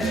You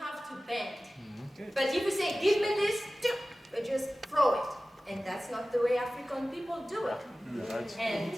have to bend. But if you say, give me this, you just throw it. And that's not the way African people do it. And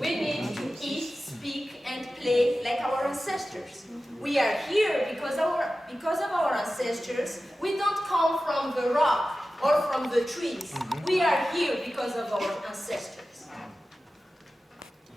we need to eat, speak, and play like our ancestors. We are here because of our ancestors. We don't come from the rock or from the trees. We are here because of our ancestors.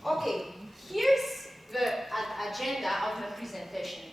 Okay, here's the agenda of the presentation.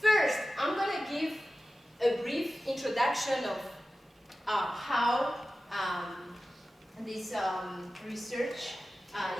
First, I'm going to give a brief introduction of how this research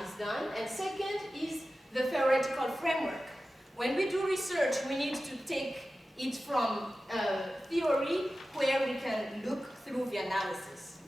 is done. And second is the theoretical framework. When we do research, we need to take it from theory where we can look through the analysis.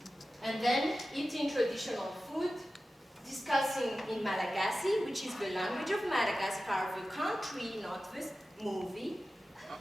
And then eating traditional food, discussing in Malagasy, which is the language of Madagascar, the country, not this movie,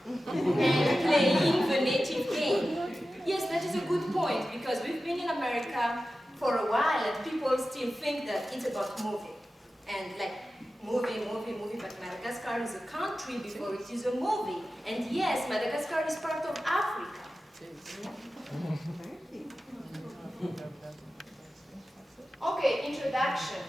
and playing the native game. Yes, that is a good point, because we've been in America for a while and people still think that it's about movie. And like, movie, but Madagascar is a country before it is a movie. And yes, Madagascar is part of Africa. Okay, introduction.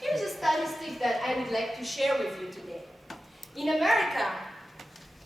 Here's a statistic that I would like to share with you today. In America,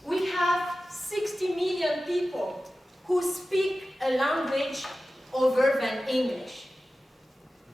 we have 60 million people who speak a language other than English.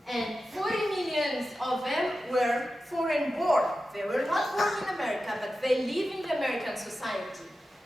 And 40 million of them were foreign born. They were not born in America, but they live in the American society.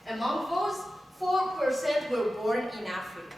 Among those, 4% were born in Africa.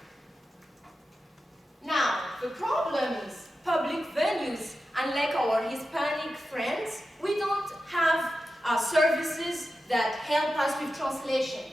Now, the problem is public venues, unlike our Hispanic friends, we don't have services that help us with translation.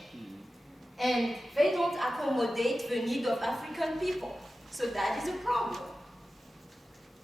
And they don't accommodate the need of African people. So that is a problem.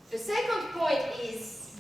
The second point is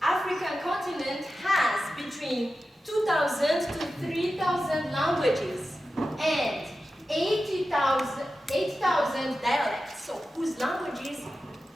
African continent has between 2,000 to 3,000 languages and 8,000 dialects, so whose languages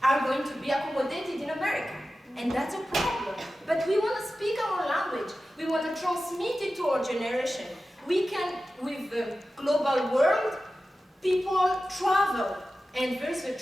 are going to be accommodated in America. And that's a problem. But we want to speak our language. We want to transmit it to our generation. We can, with the global world, people travel, and there's a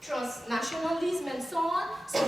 transnationalism and so on, so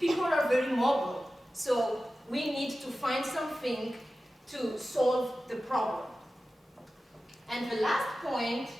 people are very mobile. So we need to find something to solve the problem. And the last point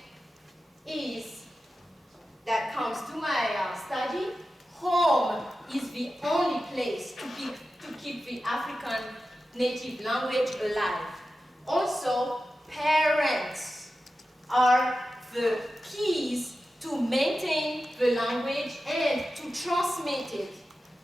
is, that comes to my study, home is the only place to keep the African native language alive. Also, parents are the keys to maintain the language and to transmit it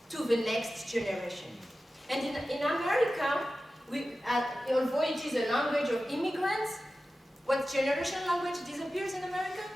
to the next generation. And in America, although it is a language of immigrants, what generation language disappears in America?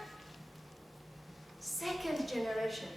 Second generation.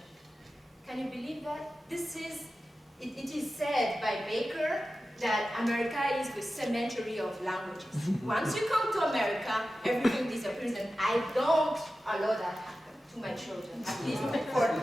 Can you believe that? It is said by Baker that America is the cemetery of languages. Once you come to America, everything disappears, and I don't allow that happen to my children, at least for them.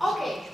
Okay,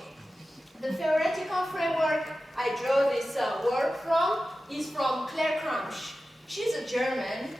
the theoretical framework I draw this work from is from Claire Kramsch. She's a German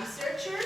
researcher,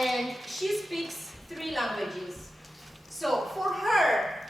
and she speaks 3 languages. So for her,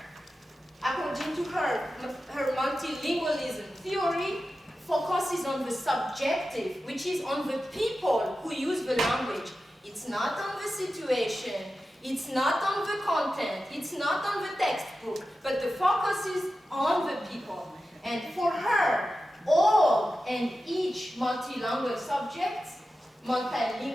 according to her, her multilingualism theory focuses on the subjective, which is on the people who use the language. It's not on the situation, it's not on the content, it's not on the textbook, but the focus is on the people. And for her, all and each multilingual subjects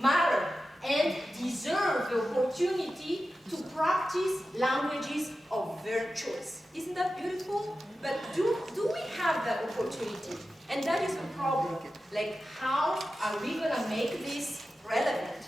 matter and deserve the opportunity to practice languages of their choice. Isn't that beautiful? But do we have that opportunity? And that is the problem. Like, how are we going to make this relevant?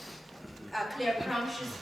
Claire Kramsch's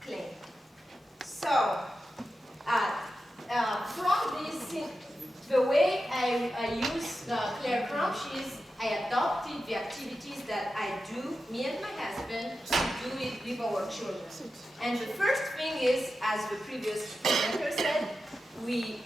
claim. So, from this, the way I use the Claire Crouch is I adopted the activities that I do, me and my husband, to do it with our children. And the first thing is, as the previous presenter said, we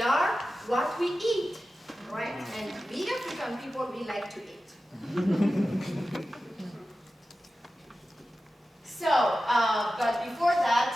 are what we eat, right? And we African people, we like to eat. So, but before that,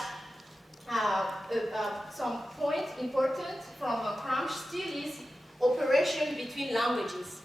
some point important from a crunch still is operation between languages.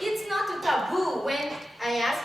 It's not a taboo when I ask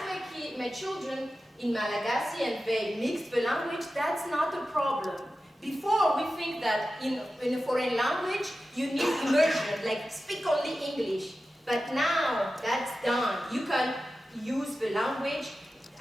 my children in Malagasy and they mix the language, that's not a problem. Before, we think that in a foreign language, you need immersion, like speak only English. But now, that's done. You can use the language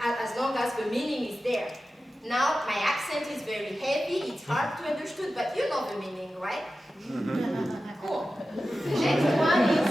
as long as the meaning is there. Now, my accent is very heavy, it's hard to understand, but you know the meaning, right? Cool. The next one is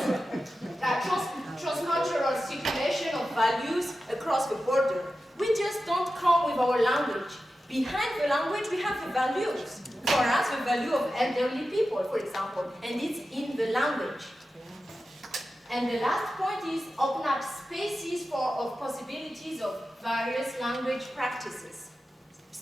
transcultural circulation of values across the border. We just don't come with our language. Behind the language, we have the values. For us, the value of elderly people, for example, and it's in the language. And the last point is open up spaces of possibilities of various language practices.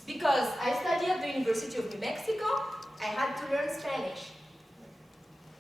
Because I studied at the University of New Mexico, I had to learn Spanish.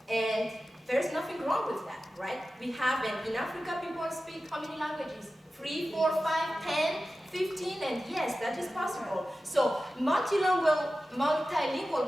And there's nothing wrong with that, right? We have, and in Africa, people speak how many languages? 3, 4, 5, 10, 15, and yes, that is possible. So multilingual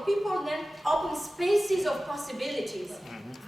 people then open spaces of possibilities.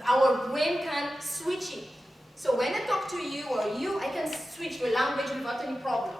Our brain can switch it. So when I talk to you or you, I can switch the language without any problem.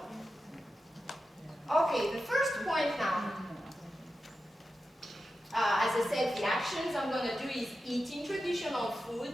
Okay, the first point now. As I said, the actions I'm going to do is eating traditional food,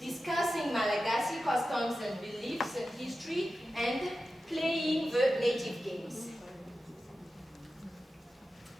discussing Malagasy customs and beliefs and history, and playing the native games.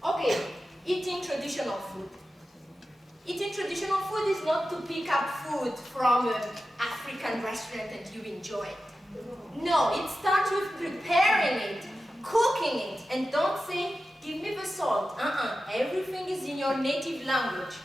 Okay, eating traditional food. Eating traditional food is not to pick up food from an African restaurant and you enjoy it. No, it starts with preparing it, cooking it, and don't say, give me the salt. Everything is in your native language.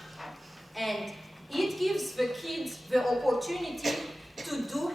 And it gives the kids the opportunity to do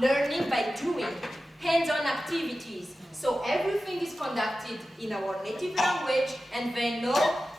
learning by doing, hands-on activities. So everything is conducted in our native language, and they know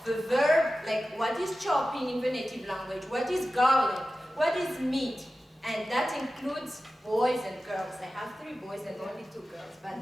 the verb, like what is chopping in the native language, what is garlic, what is meat, and that includes boys and girls. I have 3 boys and only 2 girls, but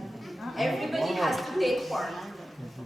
everybody has to take part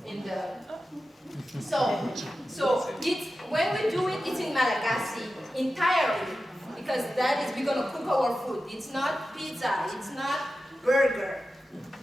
in the... So it's, when we do it, it's in Malagasy entirely, because that is, we're going to cook our food. It's not pizza, it's not burger,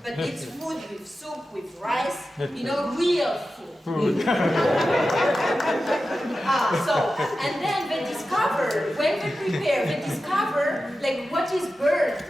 but it's food with soup, with rice, you know, real food. And then they discover, when they prepare, they discover, like, what is burned.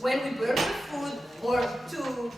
When we burn the food, or to...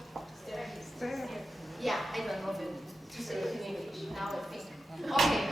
Yeah, I don't know to say it in English, now I think. Okay,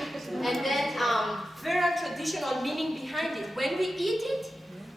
and then very traditional meaning behind it. When we eat it,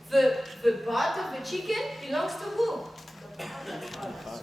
the butt of the chicken belongs to who?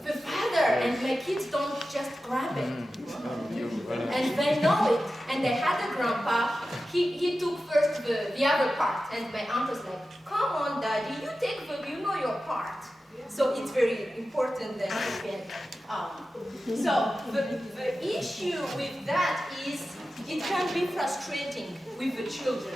The father, and my kids don't just grab it. And they know it. And they had a grandpa, he took first the other part, and my aunt was like, come on, Daddy, you know your part. So it's very important that you can. So the issue with that is it can be frustrating with the children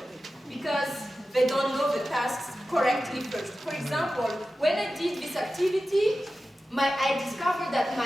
because they don't know the tasks correctly first. For example, when I did this activity, I discovered that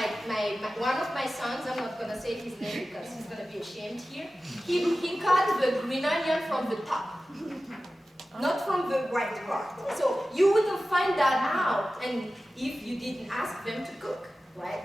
one of my sons, I'm not going to say his name because he's going to be ashamed here, he cut the green onion from the top. Not from the right part. So you wouldn't find that out, and if you didn't ask them to cook, right?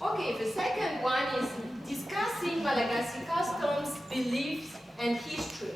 Okay, the second one is discussing Malagasy customs, beliefs, and history.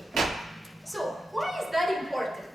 So why is that important?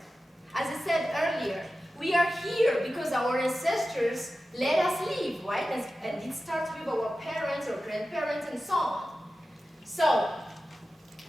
As I said earlier, we are here because our ancestors let us live, right? And it starts with our parents or grandparents and so on. So,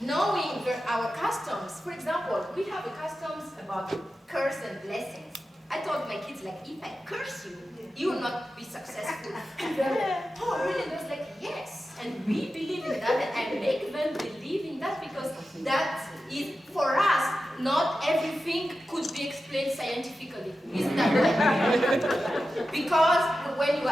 knowing our customs, for example, we have customs about curse and blessings. I told my kids, like, if I curse you, you will not be successful. And they're like, oh, really? And I was like, yes. And we believe in that, and I make them believe in that because that is, for us, not everything could be explained scientifically. Isn't that right? Because when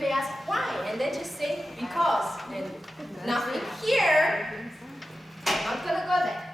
they ask why, and they just say because, and nothing here, I'm not gonna go there.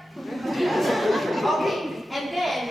Okay, and then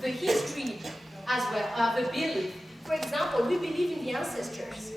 the history as well, the belief. For example, we believe in the ancestors.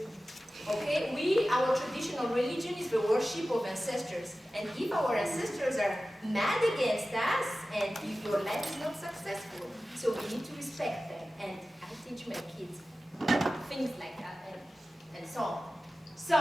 Okay, our traditional religion is the worship of ancestors. And if our ancestors are mad against us, and if your life is not successful, so we need to respect them. And I teach my kids things like that, and so on. So,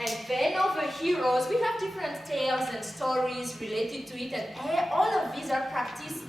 and then of the heroes, we have different tales and stories related to it, and all of these are practiced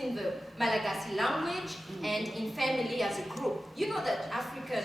in the Malagasy language and in family as a group. You know that African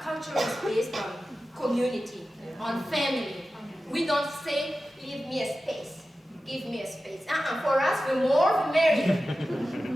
culture is based on community, on family. We don't say, leave me a space, give me a space. For us, the more the merrier,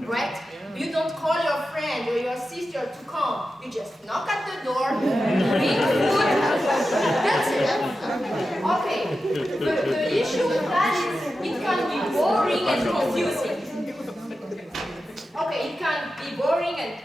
right? You don't call your friend or your sister to come. You just knock at the door, bring food, that's it. Okay, the issue with that is it can be boring and confusing. Okay, it can be boring and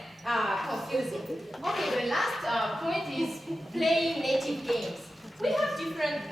confusing. Okay, the last point is playing native games. We have different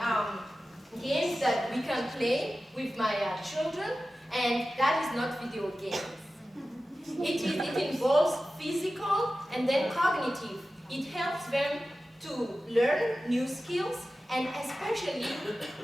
games that we can play with my children, and that is not video games. It involves physical and then cognitive. It helps them to learn new skills, and especially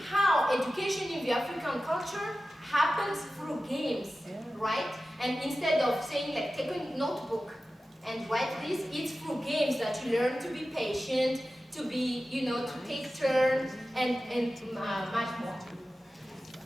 how education in the African culture happens through games, right? And instead of saying, like, take a notebook and write this, it's through games that you learn to be patient, to be, to take turns, and much more.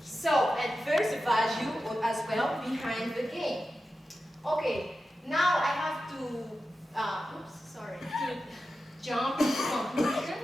So, and there's a value as well behind the game. Okay, now I have to, to jump to conclusion.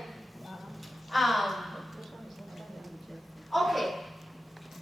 Okay,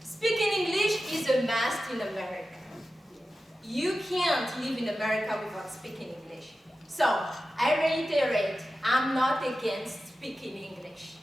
speaking English is a must in America. You can't live in America without speaking English. So, I reiterate, I'm not against speaking English.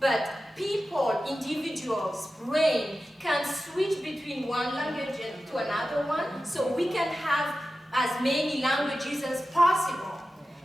But people, individuals, brain can switch between one language to another one, so we can have as many languages as possible.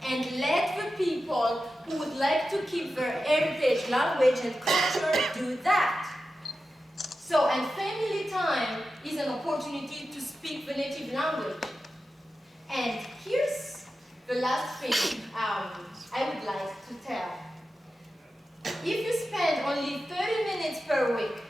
And let the people who would like to keep their heritage, language, and culture do that. So, and family time is an opportunity to speak the native language. And here's the last thing I would like to tell. If you spend only 30 minutes per week,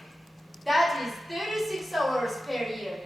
that is 36 hours per year,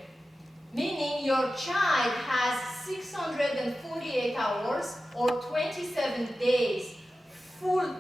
meaning your child has 648 hours or 27 full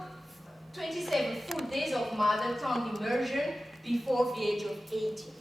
days of mother tongue immersion before the age of 18.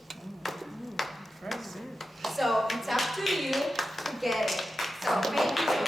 So it's up to you to get it. So thank you so much.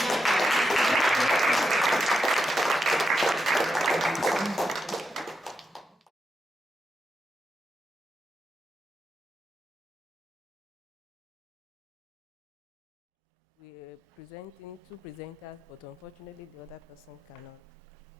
We're presenting two presenters, but unfortunately the other person cannot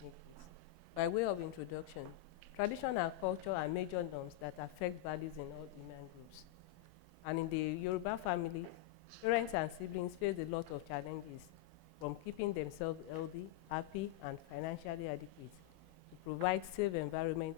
make it. By way of introduction, tradition and culture are major norms that affect values in all human groups. And in the Yoruba family, parents and siblings face a lot of challenges, from keeping themselves healthy, happy, and financially adequate, to provide safe environment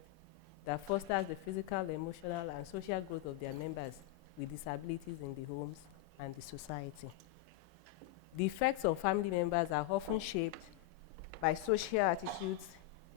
that fosters the physical, emotional, and social growth of their members with disabilities in the homes and the society. The effects of family members are often shaped by social attitudes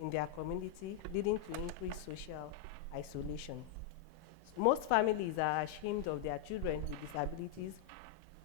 in their community, leading to increased social isolation. Most families are ashamed of their children with disabilities,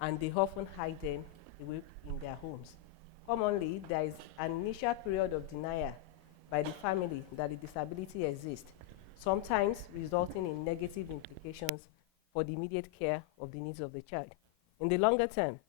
and they often hide them away in their homes. Commonly, there is an initial period of denial by the family that the disability exists, sometimes resulting in negative implications for the immediate care of the needs of the child. In the longer term,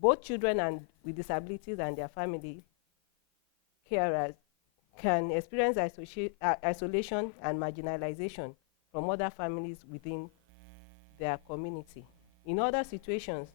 both children with disabilities and their family carers can experience isolation and marginalization from other families within their community. In other situations,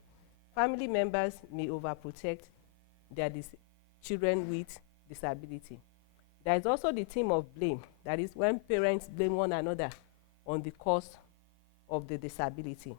family members may overprotect their children with disability. There is also the theme of blame, that is when parents blame one another on the cause of the disability.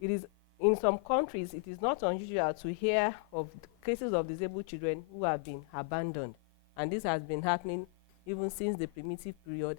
It is, in some countries, it is not unusual to hear of cases of disabled children who have been abandoned. And this has been happening even since the primitive period,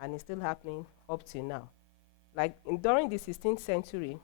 and is still happening up till now. During the 16th century,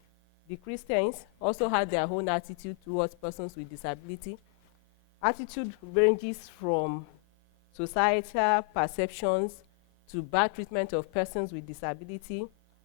the Christians also had their own attitude towards persons with disability. Attitude ranges from societal perceptions to bad treatment of persons with disability.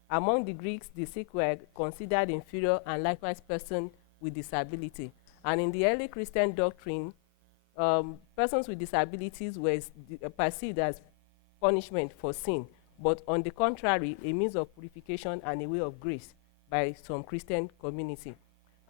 Among the Greeks, the sick were considered inferior, and likewise persons with disability. And in the early Christian doctrine, persons with disabilities were perceived as punishment for sin, but on the contrary, a means of purification and a way of grace by some Christian community.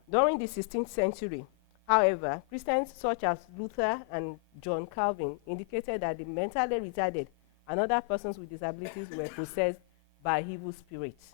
During the 16th century, however, Christians such as Luther and John Calvin indicated that the mentally retarded and other persons with disabilities were possessed by evil spirits.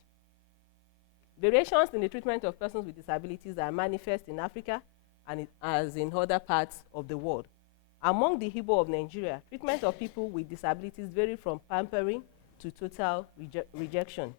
Variations in the treatment of persons with disabilities are manifest in Africa and as in other parts of the world. Among the Igbo of Nigeria, treatment of people with disabilities vary from pampering to total rejection.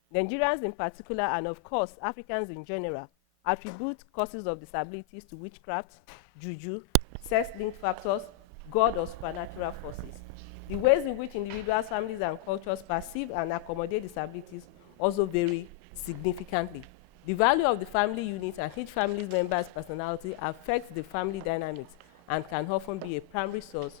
Nigerians in particular, and of course Africans in general, attribute causes of disabilities to witchcraft, juju, sex-linked factors, God or supernatural forces. The ways in which individuals, families, and cultures perceive and accommodate disabilities also vary significantly. The value of the family unit and each family member's personality affects the family dynamics and can often be a primary source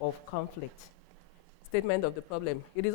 of conflict. Statement of the problem. It is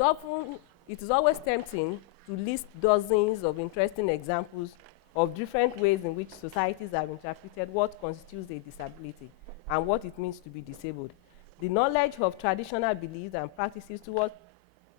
always tempting to list dozens of interesting examples of different ways in which societies have interpreted what constitutes a disability and what it means to be disabled. The knowledge of traditional beliefs and practices towards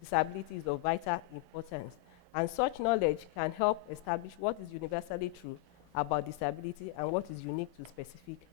disability is of vital importance, and such knowledge can help establish what is universally true about disability and what is unique to specific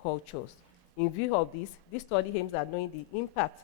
cultures. In view of this study aims at knowing the impact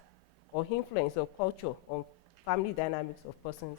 or influence of culture on family dynamics of persons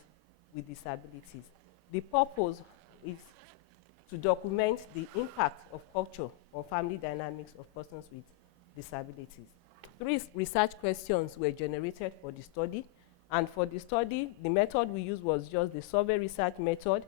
with disabilities. The purpose is to document the impact of culture on family dynamics of persons with disabilities. 3 research questions were generated for the study, and for the study, the method we used was just the survey research method,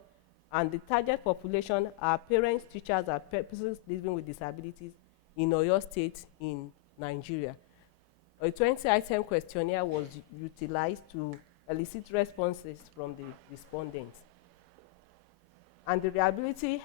and the target population are parents, teachers, and persons living with disabilities in Oyo State in Nigeria. A 20-item questionnaire was utilized to elicit responses from the respondents. And the reliability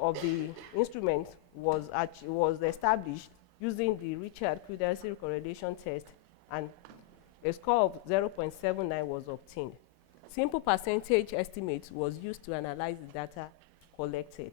of the instrument was established using the Richard Crudency correlation test, and a score of 0.79 was obtained. Simple percentage estimate was used to analyze the data collected.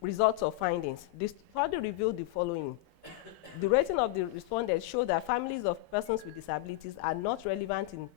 Results of findings. The study revealed the following. The rating of the respondents showed that families of persons with disabilities are not relevant in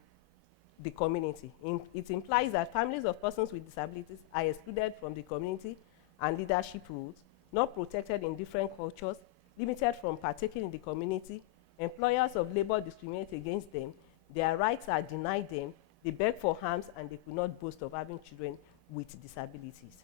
the community. It implies that families of persons with disabilities are excluded from the community and leadership roles, not protected in different cultures, limited from partaking in the community, employers of labor discriminate against them, their rights are denied them, they beg for alms, and they could not boast of having children with disabilities.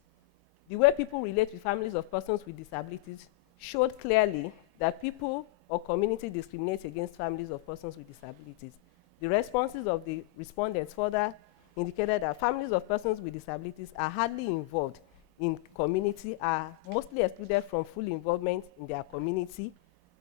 The way people relate with families of persons with disabilities showed clearly that people or community discriminate against families of persons with disabilities. The responses of the respondents further indicated that families of persons with disabilities are hardly involved in community, are mostly excluded from full involvement in their community,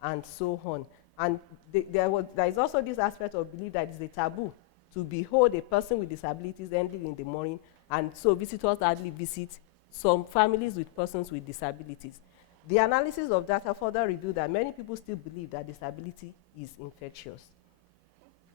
and so on. And there is also this aspect of belief that it's a taboo to behold a person with disabilities ending in the morning, and so visitors hardly visit some families with persons with disabilities. The analysis of data further revealed that many people still believe that disability is infectious.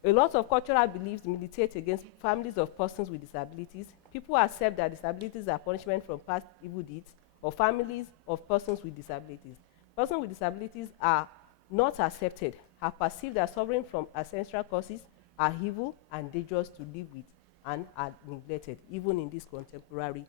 A lot of cultural beliefs militate against families of persons with disabilities. People accept that disabilities are punishment from past evil deeds, or families of persons with disabilities. Persons with disabilities are not accepted, are perceived as suffering from ancestral causes, are evil and dangerous to live with, and are neglected, even in this contemporary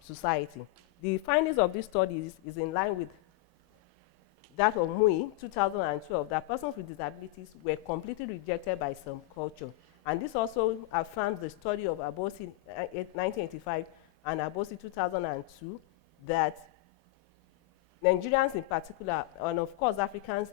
society. The findings of this study is in line with that of Mui, 2012, that persons with disabilities were completely rejected by some culture. And this also affirms the study of Aboidun 1985 and Aboidun 2002 that Nigerians in particular, and of course Africans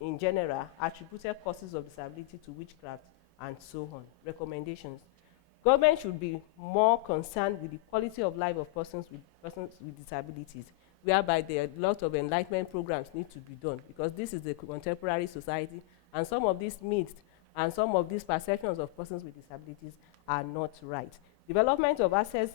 in general, attributed causes of disability to witchcraft and so on. Recommendations. Government should be more concerned with the quality of life of persons with disabilities, whereby a lot of enlightenment programs need to be done, because this is the contemporary society, and some of these myths and some of these perceptions of persons with disabilities are not right. Development of access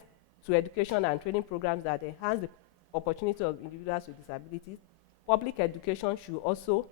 to education and training programs that enhance the opportunity of individuals with disabilities. Public education should also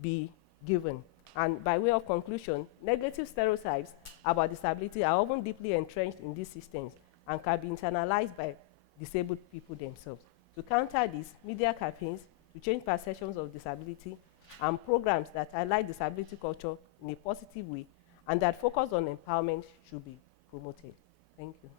be given. And by way of conclusion, negative stereotypes about disability are often deeply entrenched in these systems and can be internalized by disabled people themselves. To counter this, media campaigns to change perceptions of disability and programs that highlight disability culture in a positive way and that focus on empowerment should be promoted. Thank you.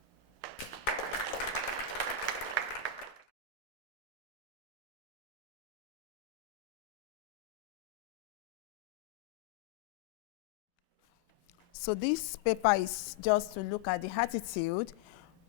So this paper is just to look at the attitude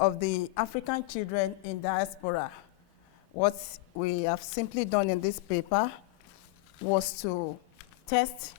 of the African children in diaspora. What we have simply done in this paper was to test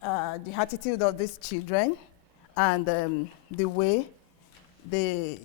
the attitude of these children and the way they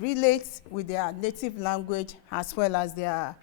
relate with their native language as well as the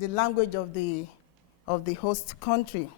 language of the host country.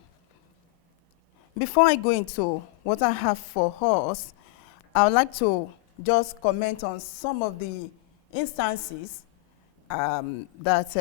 Before I go into what I have for us, I would like to just comment on some of the instances that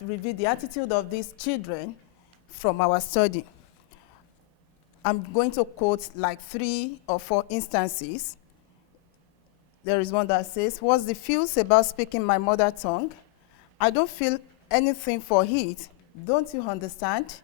reveal the attitude of these children from our study. I'm going to quote like 3 or 4 instances. There is one that says, "What's the feels about speaking my mother tongue? I don't feel anything for it. Don't you understand?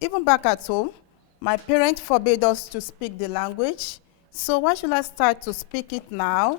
Even back at home, my parents forbade us to speak the language, so why should I start to speak it now?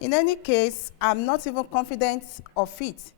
In any case, I'm not even confident of it,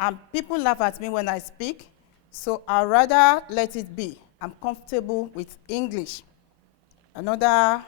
and people laugh at me when I speak, so I'd rather let it be. I'm comfortable with English." Another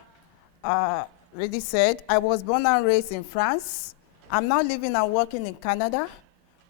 lady said, "I was born and raised in France. I'm now living and working in Canada,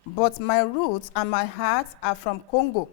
but my roots and my heart are from Congo.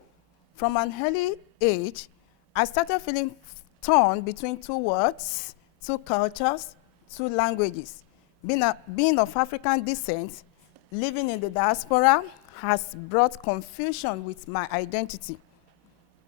From an early age, I started feeling torn between 2 words, 2 cultures, 2 languages. Being of African descent, living in the diaspora has brought confusion with my identity."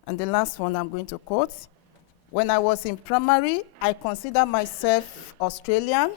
And the last one I'm going to quote, "When I was in primary, I considered myself Australian,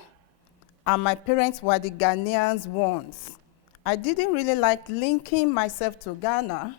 and my parents were the Ghanaians ones. I didn't really like linking myself to Ghana,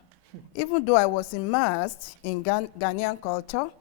even though I was immersed in Ghanaian culture,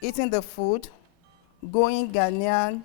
eating the food, going Ghanaian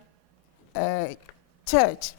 church."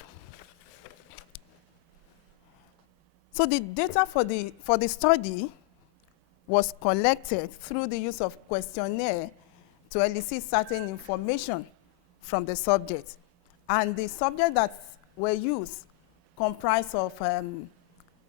So the data for the study was collected through the use of questionnaire to elicit certain information from the subject. And the subjects that were used comprised of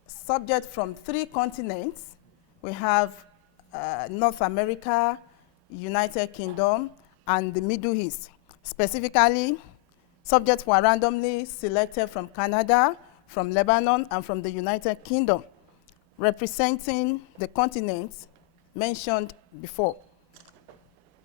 subjects from 3 continents. We have North America, United Kingdom, and the Middle East. Specifically, subjects were randomly selected from Canada, from Lebanon, and from the United Kingdom, representing the continents mentioned before.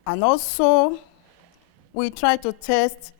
And also, we tried to test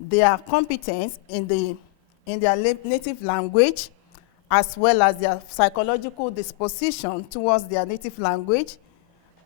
their competence in their native language, as well as their psychological disposition towards their native language.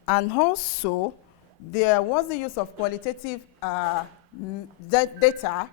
And also, there was the use of qualitative data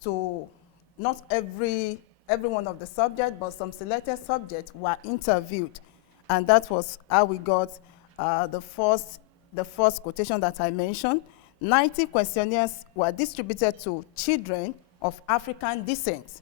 to not every one of the subjects, but some selected subjects were interviewed. And that was how we got the first quotation that I mentioned. 90 questionnaires were distributed to children of African descent.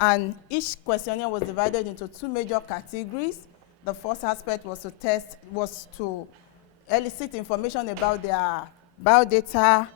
And each questionnaire was divided into 2 major categories. The first aspect was to elicit information about their biodata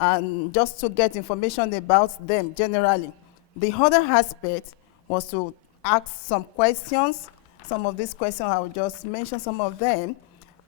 and just to get information about them generally. The other aspect was to ask some questions. Some of these questions, I will just mention some of them.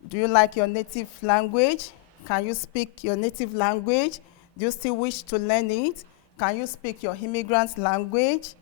Do you like your native language? Can you speak your native language? Do you still wish to learn it? can you speak your immigrant language?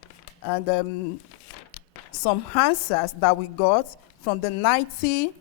And some answers that we got from the 90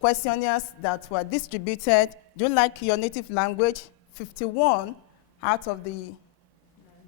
questionnaires that were distributed. Do you like your native language? 51 out of the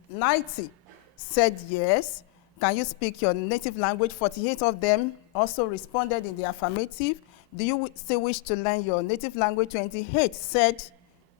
90 said yes. Can you speak your native language? 48 of them also responded in the affirmative. Do you still wish to learn your native language? 28 said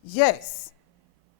yes.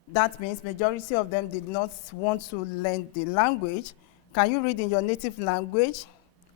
That means majority of them did not want to learn the language. Can you read in your native language?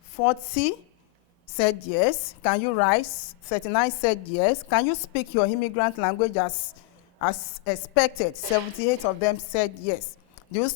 40 said yes. Can you write? 39 said yes. Can you speak your immigrant language as expected? 78 of them said yes. Do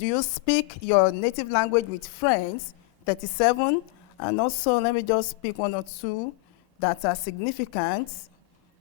you speak your native language with friends? 37. And also, let me just pick one or two that are significant.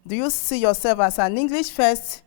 Do you see yourself as an English first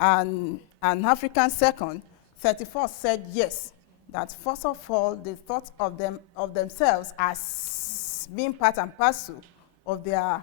and an African second? 34 said yes. That first of all, they thought of themselves as being part and parcel of their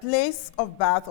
place of birth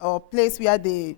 or place where they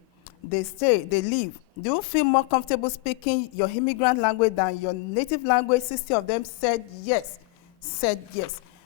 stay, they live. Do you feel more comfortable speaking your immigrant language than your native language? 60 of them said yes.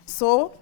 So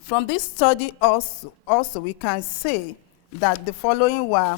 from this study also we can say that the following were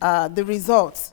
the results.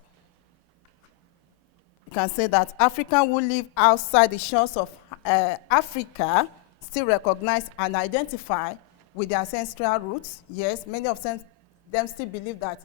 You can say that Africans who live outside the shores of Africa still recognize and identify with their ancestral roots. Yes, many of them still believe that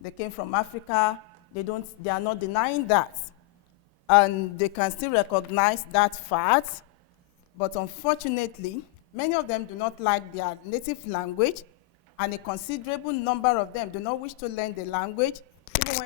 they came from Africa. They are not denying that. And they can still recognize that fact. But unfortunately, many of them do not like their native language, and a considerable number of them do not wish to learn the language, even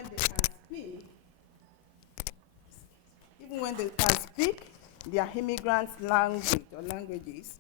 when they can speak their immigrant language or languages.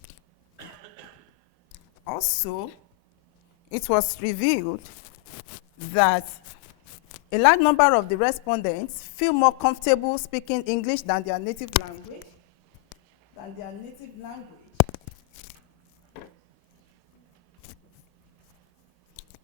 Also, it was revealed that a large number of the respondents feel more comfortable speaking English than their native language.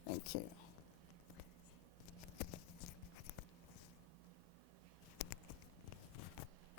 Thank you.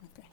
Okay.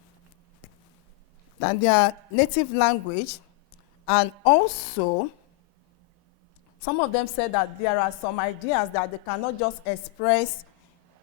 Than their native language, and also some of them said that there are some ideas that they cannot just express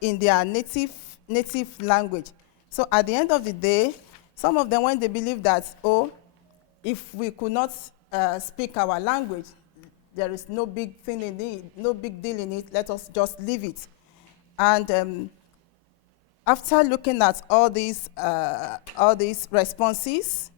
in their native language. So at the end of the day, some of them, when they believe that, if we could not speak our language, there is no big thing in it, no big deal in it, let us just leave it. And after looking at all these responses,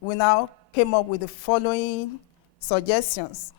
we now came up with the following suggestions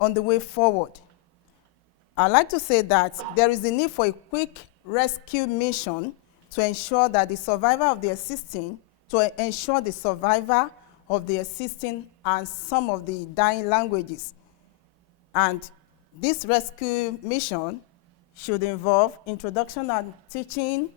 on the way forward. I'd like to say that there is a need for a quick rescue mission to ensure that the survival of the existing, and some of the dying languages. And this rescue mission should involve introduction of teaching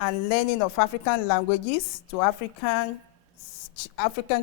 and learning of African languages to African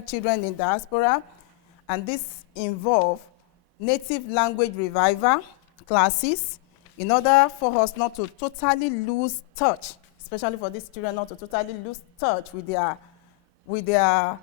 children in diaspora. And this involves native language revival classes in order for us not to totally lose touch, especially for these children not to totally lose touch with their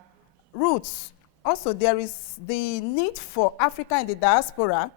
roots. Also, there is the need for Africa in the diaspora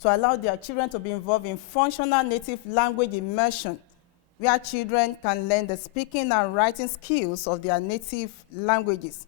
to allow their children to be involved in functional native language immersion, where children can learn the speaking and writing skills of their native languages.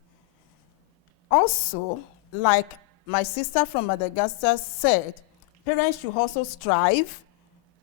Also, like my sister from Madagascar said, parents should also strive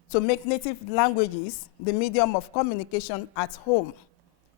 to make native languages the medium of communication at home.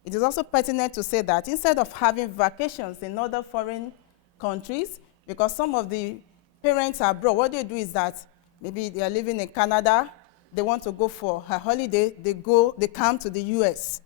It is also pertinent to say that instead of having vacations in other foreign countries, because some of the parents abroad, what they do is that maybe they are living in Canada, they want to go for a holiday, they come to the US,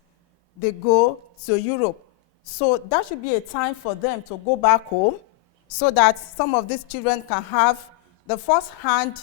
they go to Europe. So that should be a time for them to go back home so that some of these children can have the first-hand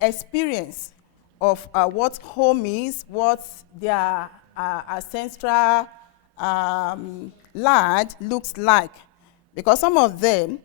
experience of what home is, what their ancestral land looks like. Because some of them,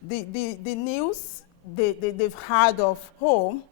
the news they've had of home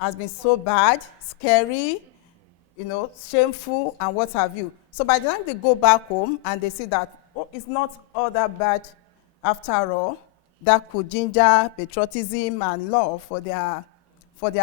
has been so bad, scary, shameful, and what have you. So by the time they go back home and they see that, oh, it's not all that bad after all, that could ginger patriotism and love for their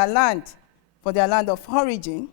land of origin.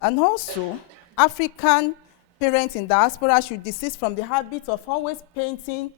And also, African parents in diaspora should desist from the habit of always painting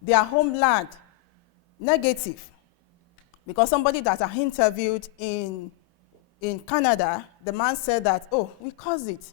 their homeland negative. Because somebody that I interviewed in Canada, the man said that, oh, we cause it.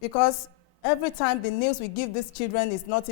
Because every time the news we give these children is not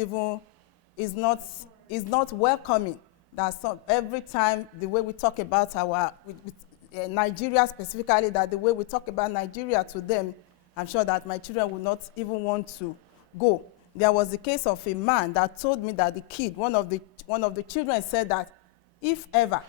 welcoming. Every time the way we talk about Nigeria specifically, that the way we talk about Nigeria to them, I'm sure that my children would not even want to go. There was a case of a man that told me that the kid, one of the children said that if ever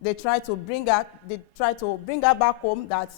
they try to bring her back home, that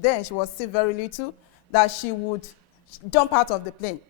then she was still very little, that she would jump out of the plane.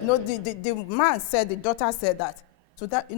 The man said, the daughter said that. So that,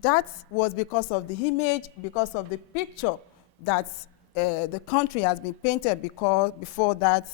that was because of the image, because of the picture that the country has been painted before that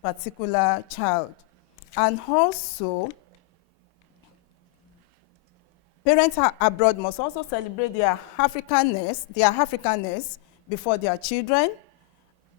particular child. And also, parents abroad must also celebrate their Africanness before their children,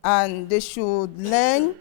and they should learn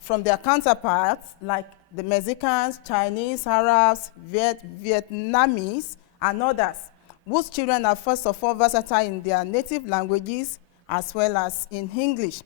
from their counterparts like the Mexicans, Chinese, Arabs, Vietnamese, and others, whose children are first of all versatile in their native languages as well as in English.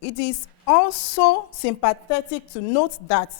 It is also sympathetic to note that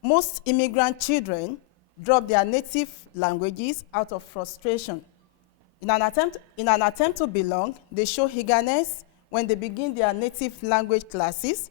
most immigrant children drop their native languages out of frustration. In an attempt to belong, they show eagerness when they begin their native language classes,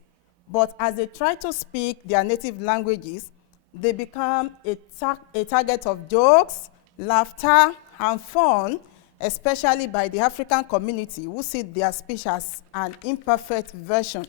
but as they try to speak their native languages, they become a target of jokes, laughter, and fun, especially by the African community, who see their speech as an imperfect version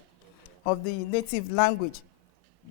of the native language.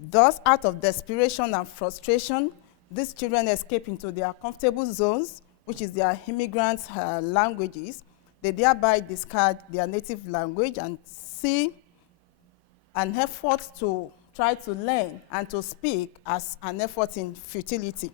Thus, out of desperation and frustration, these children escape into their comfortable zones, which is their immigrant languages. They thereby discard their native language and see an effort to try to learn and to speak as an effort in futility.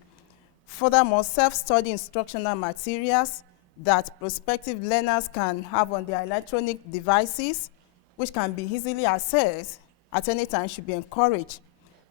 Furthermore, self-study instructional materials that prospective learners can have on their electronic devices, which can be easily accessed at any time, should be encouraged.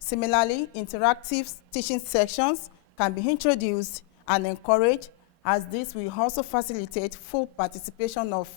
Similarly, interactive teaching sections can be introduced and encouraged, as this will also facilitate full participation of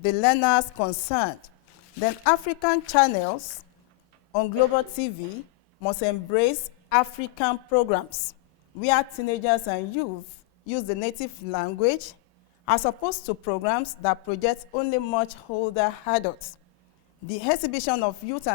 the learners concerned. Then African channels on global TV must embrace African programs where teenagers and youth use the native language, as opposed to programs that project only much older adults. The exhibition of youth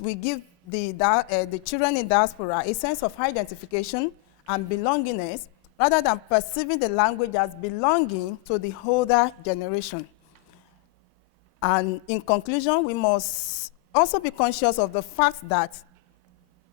will give the children in diaspora a sense of identification and belongingness, rather than perceiving the language as belonging to the older generation. And in conclusion, we must also be conscious of the fact that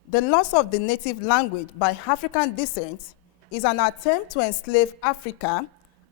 the loss of the native language by African descent is an attempt to enslave Africa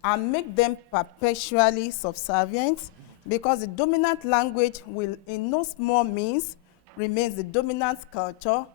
and make them perpetually subservient, because the dominant language will in no small means remain the dominant culture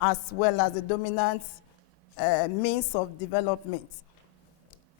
as well as the dominant means of development.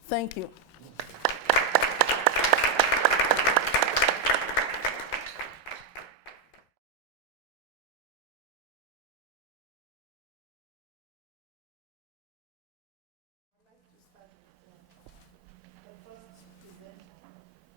Thank you.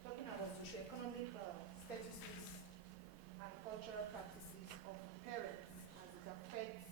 Talking about socioeconomic statuses and cultural practices of parents as it affects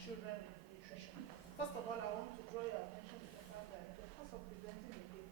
children with nutrition. First of all, I want to draw your attention to the fact that the course of presenting the paper,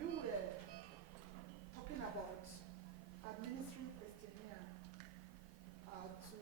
you were talking about administering questionnaire to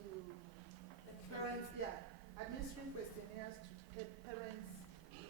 parents, administering questionnaires to parents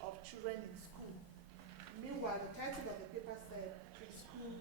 of children in school. Meanwhile, the title of the paper said preschool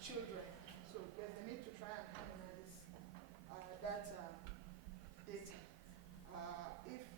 children. So there's a need to try and analyze that data.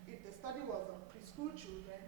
If the study was on preschool children,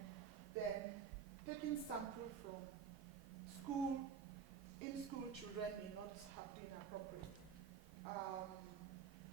then taking sample from in-school children may not have been appropriate.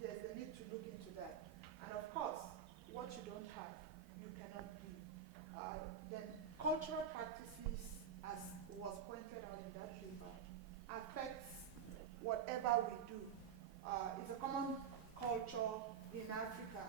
There's a need to look into that. And of course, what you don't have, you cannot give. Then cultural practices, as was pointed out in that paper, affects whatever we do. It's a common culture in Africa,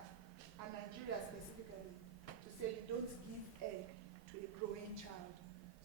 and Nigeria specifically, to say you don't give egg to a growing child,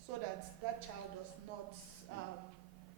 so that that child does not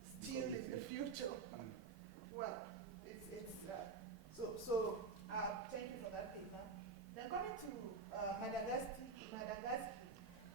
steal in the future. Well, thank you for that paper. Then coming to Madagascar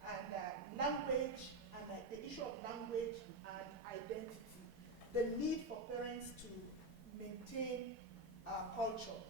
and language and the issue of language and identity, the need for parents to maintain culture,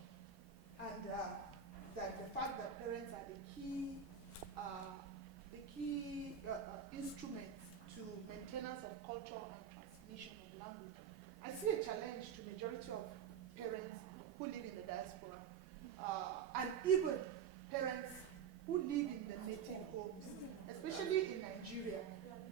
and that the fact that parents are the key instruments to maintenance of culture and transmission of language. I see a challenge to majority of parents who live in the diaspora, and even parents who live in the native homes, especially in Nigeria.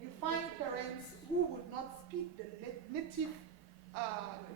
You find parents who would not speak the native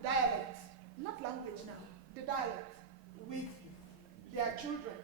dialect, not language now, the dialect, with their children.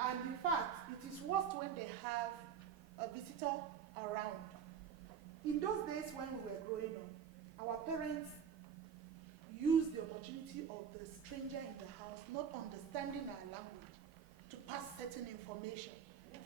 And in fact, it is worse when they have a visitor around. In those days when we were growing up, our parents used the opportunity of the stranger in the house not understanding our language to pass certain information,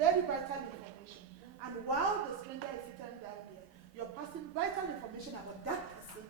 very vital information. And while the stranger is sitting down there, you're passing vital information about that person,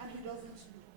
and he doesn't know.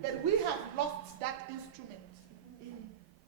But we have lost that instrument in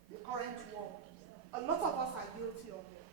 the current world. A lot of us are guilty of it.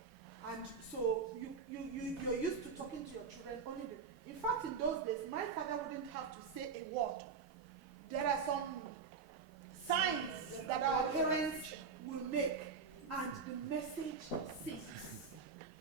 And so you're used to talking to your children only. In fact, in those days, my father wouldn't have to say a word. There are some signs that our parents will make, and the message sinks.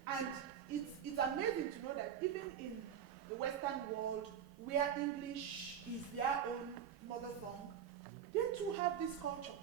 And it's amazing to know that even in the Western world, where English is their own mother tongue, they too have these cultures.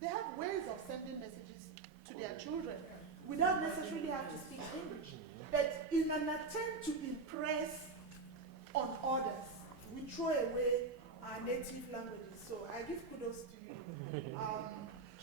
They have ways of sending messages to their children without necessarily have to speak English. But in an attempt to impress on others, we throw away our native languages. So I give kudos to you.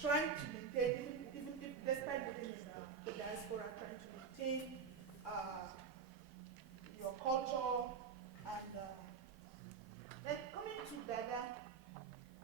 Trying to maintain, even if, despite living in the diaspora, trying to maintain your culture. And then coming to Dada,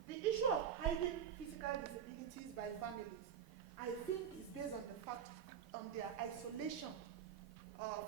the issue of hiding physical disabilities by families, I think is based on the fact on their isolation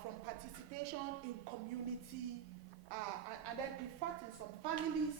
from participation in community, and then in fact in some families,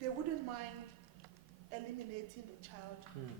they wouldn't mind eliminating the child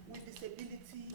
with disability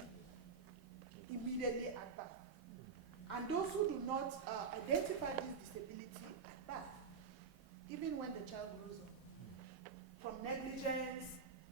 immediately at birth. And those who do not identify this disability at birth, even when the child grows up, from negligence,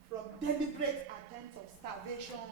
from deliberate attempts of starvation,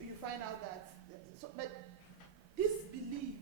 you find out that, but this belief,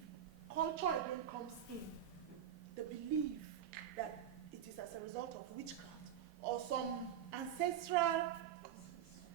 culture again comes in, the belief that it is as a result of witchcraft, or some ancestral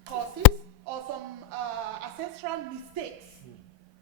causes, or some ancestral mistakes,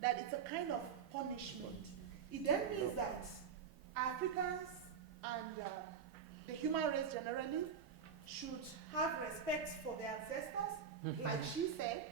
that it's a kind of punishment. It then means that Africans and the human race generally should have respect for their ancestors, like she said.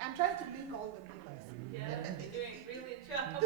I'm trying to link all the papers. Yeah, you're doing really job.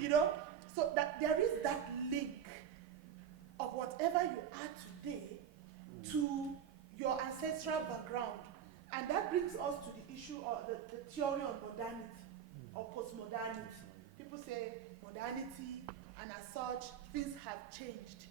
You know, so that there is that link of whatever you are today to your ancestral background. And that brings us to the issue of the theory of modernity or postmodernity. People say modernity, and as such, things have changed.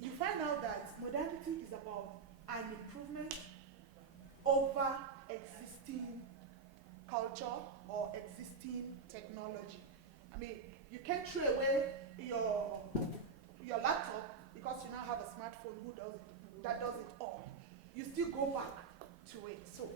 You find out that modernity is about an improvement over existing culture or existing technology. I mean, you can't throw away your laptop because you now have a smartphone that does it all. You still go back to it. So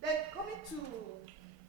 then coming to,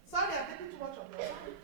sorry, I'm taking too much of your time,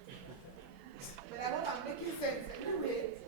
but I hope I'm making sense anyway.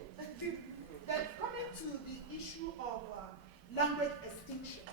Then coming to the issue of language extinction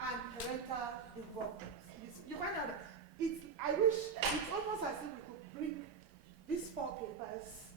and parental involvement. You find out that I wish it's almost as if we could bring these 4 papers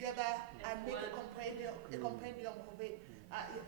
together and make a compendium of it.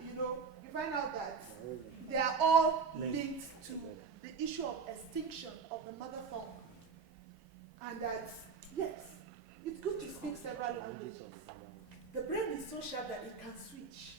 You know, you find out that they are all linked to the issue of extinction of the mother tongue. And that, yes, it's good to speak several languages. The brain is so sharp that it can switch.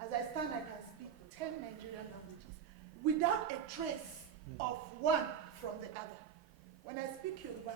As I stand, I can speak 10 Nigerian languages without a trace of one from the other. When I speak Yoruba,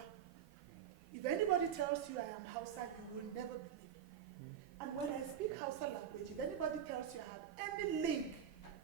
if anybody tells you I am Hausa, you will never believe it. And when I speak Hausa language, if anybody tells you I have any link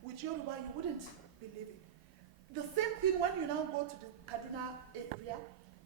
with Yoruba, you wouldn't believe it. The same thing when you now go to the Kaduna area.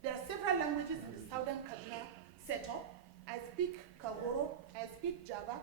There are several languages in the southern Kaduna setup. I speak Kagoro, I speak Java,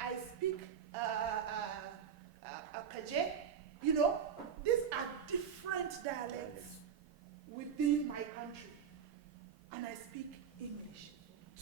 I speak Kaje. You know, these are different dialects within my country. And I speak English.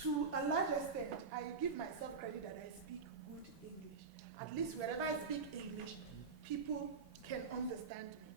To a large extent, I give myself credit that I speak good English. At least wherever I speak English, people can understand me.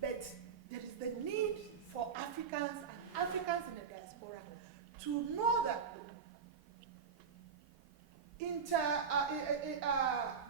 But there is the need for Africans and Africans in the diaspora to know that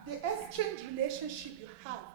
the exchange relationship you have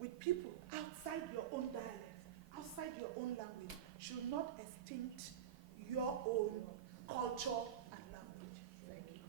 with people outside your own dialect, outside your own language, should not extinct your own culture and language. Thank you.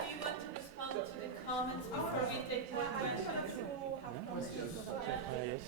Do you want to respond to the comments before we take more questions? My question is,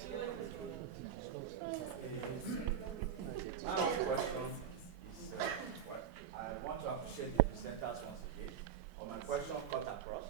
I want to appreciate the presenters once again. Or my question cut across,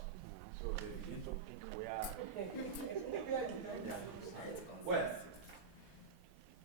so they begin to pick where. Well,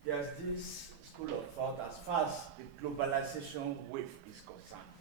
there's this school of thought as far as the globalization wave is concerned.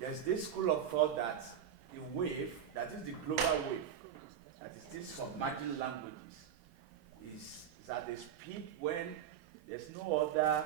There's this school of thought that the wave, that is the global wave, that is this submerging languages, is at a speed when there's no other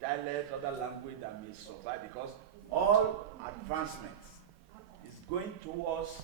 dialect, other language that may survive, because all advancements is going towards,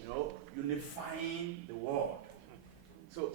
you know, unifying the world. So,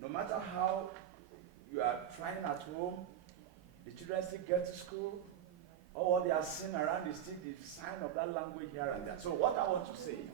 no matter how you are trying at home, the children still get to school, all what they are seeing around is still the sign of that language here and there. So what I want to say is,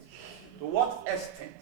to what extent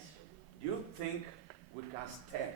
do you think we can stem?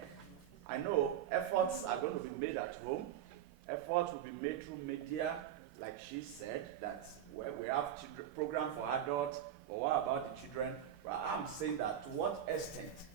I know efforts are going to be made at home. Efforts will be made through media, like she said, that we have program for adults, but what about the children? Well, I'm saying that to what extent,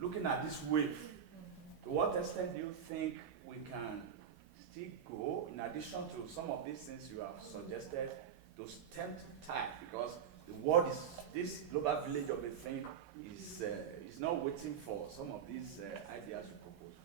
looking at this wave, to what extent do you think we can still go, in addition to some of these things you have suggested, to stem to tide? Because the world is, this global village of a thing is not waiting for some of these ideas you propose.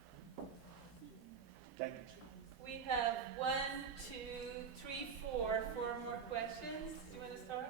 Thank you. We have 1, 2, 3, 4 more questions. Do you want to start?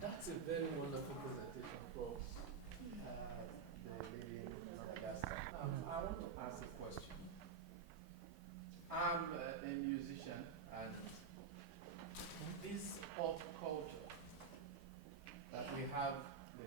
That's a very wonderful presentation from the lady in Madagascar. I want to ask a question. I'm a musician, and this pop culture that we have, the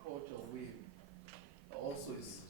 culture wave, also is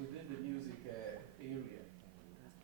within the music area.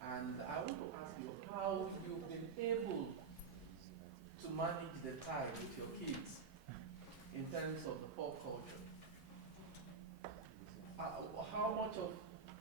And I want to ask you how you've been able to manage the tie with your kids in terms of the pop culture. How much of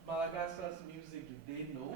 Madagascar's music do they know?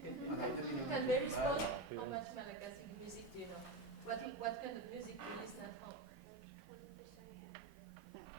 Can they respond? How much Malagasy music do you know? What kind of music do you listen at home?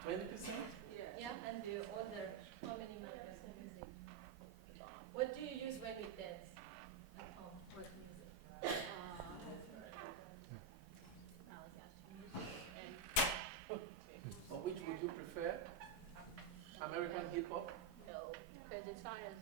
20%? Yeah, and the other, how many Malagasy music? What do you use when you dance at home? What music? Or which would you prefer? American hip hop? No, because it's not as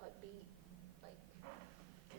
upbeat. Like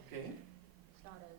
Okay. it's not as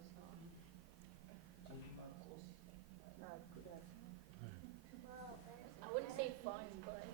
I wouldn't say fun, but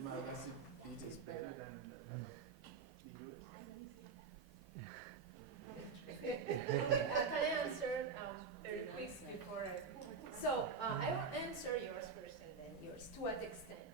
The Malagasy beat is better than the US? Can I answer very quick before I... So, I will answer yours first and then yours. To what extent?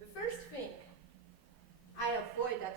The first thing, I avoid that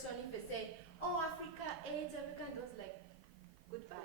person, if they say, oh, Africa, AIDS, Africa, and those like, goodbye.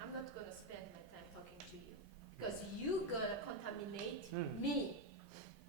I'm not gonna spend my time talking to you because you're gonna contaminate me.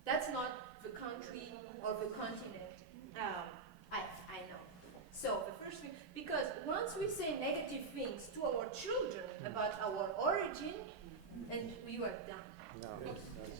That's not the country or the continent. I know. So the first thing, because once we say negative things to our children about our origin, and we are done. No.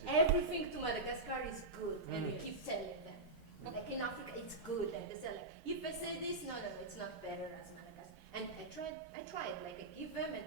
Everything to Madagascar is good, and we keep telling them. Like in Africa, it's good, and they say like, if they say this, no, it's not better as Madagascar. And I tried, like I give them and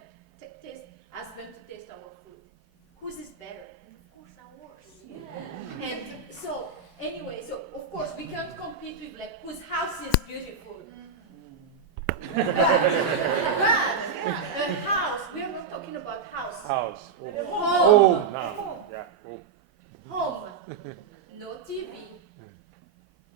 taste, ask them to taste our food. Whose is better? And of course ours. Yeah. And so, anyway, so of course we can't compete with like whose house is beautiful. But a house, we are not talking about house. House. Home. Home now. Yeah. Home. No TV.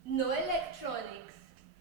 No electronics.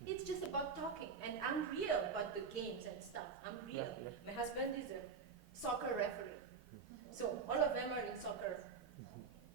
It's just about talking. And I'm real about the games and stuff. I'm real. Yeah. My husband is a soccer referee. So all of them are in soccer.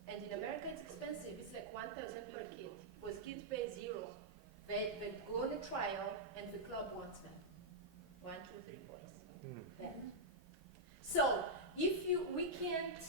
And in America it's expensive. It's like 1,000 per kid. Because kids pay zero. They go on a trial and the club wants them. 1, 2, 3 boys. Then. So if we can't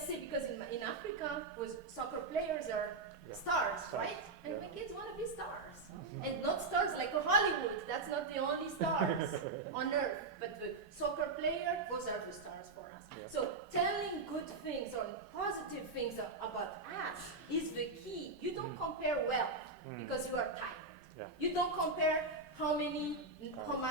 say, because in Africa, was soccer players are stars, right? And my kids want to be stars. And not stars like a Hollywood. That's not the only stars on earth. But the soccer player, those are the stars for us. Yeah. So telling good things or positive things about us is the key. You don't compare wealth because you are tired. Yeah. You don't compare how many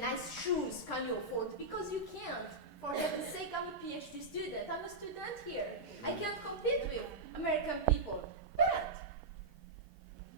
nice shoes can you afford, because you can't. For heaven's sake, I'm a PhD student. I'm a student here. I can't compete with American people. But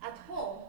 at home,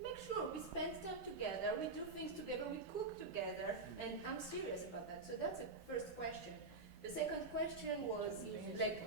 make sure we spend time together, we do things together, we cook together, and I'm serious about that. So that's the first question. The second question was like,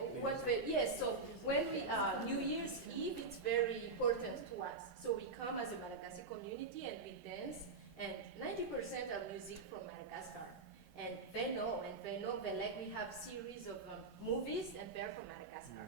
so when we, New Year's Eve, it's very important to us. So we come as a Malagasy community and we dance, and 90% are music from Madagascar. And they know, they like, we have series of movies, and they're from Madagascar.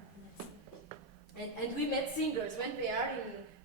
And we met singers when they are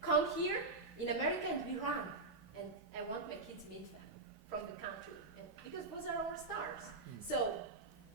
come here in America, and we run. And I want my kids to meet them from the country, and because those are our stars. So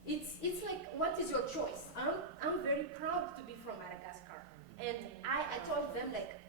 it's like, what is your choice? I'm very proud to be from Madagascar. And I told them, like,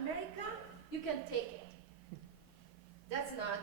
America, you can take it. That's not,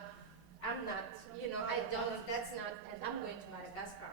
I'm not, I don't, that's not, and I'm going to Madagascar,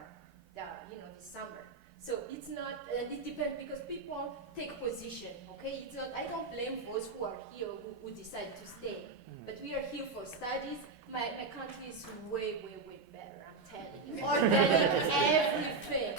this summer. So it's not, and it depends, because people take position, okay? It's not, I don't blame those who are here who decide to stay. But we are here for studies. My country is way, way, way better, I'm telling you. Organic, everything.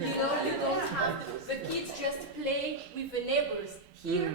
You don't have, the kids just play with the neighbors. Here,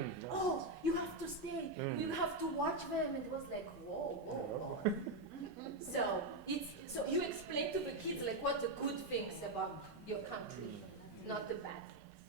you have to stay, you have to watch them, and it was like, whoa. So you explain to the kids like what the good things about your country, not the bad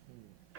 things.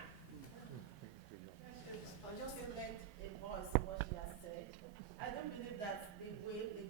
I'll just lend a voice to what she has said. I don't believe that the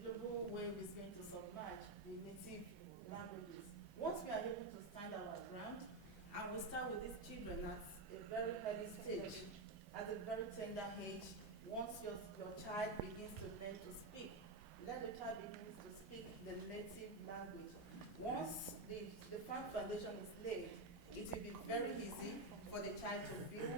global wave is going to submerge the native languages. Once we are able to stand our ground, and we start with these children at a very early stage, at a very tender age, once your child begins to learn to speak, let the child begin to speak the native language. Once the firm foundation is laid, it will be very easy for the child to build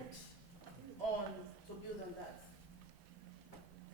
on that.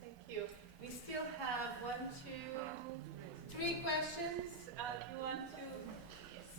Thank you. We still have 1, 2, 3 questions. You want to? Yes.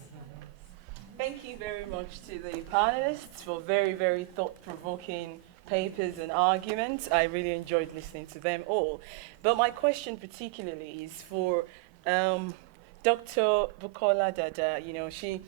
Thank you very much to the panelists for very, very thought-provoking papers and arguments. I really enjoyed listening to them all. But my question particularly is for Dr. Bukola Dada. She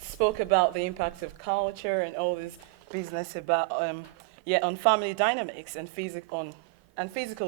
spoke about the impact of culture and all this business about on family dynamics and physical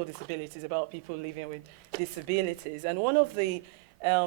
disabilities, about people living with disabilities. And one of the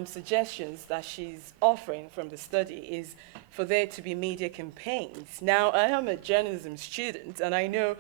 suggestions that she's offering from the study is for there to be media campaigns. Now, I am a journalism student, and I know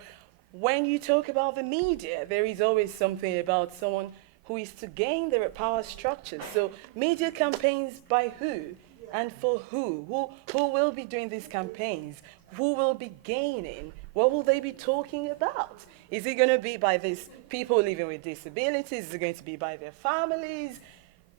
when you talk about the media, there is always something about someone who is to gain their power structures. So media campaigns by who and for who? Who will be doing these campaigns? Who will be gaining? What will they be talking about? Is it going to be by these people living with disabilities? Is it going to be by their families?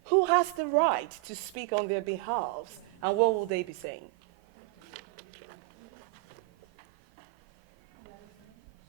Who has the right to speak on their behalf, and what will they be saying?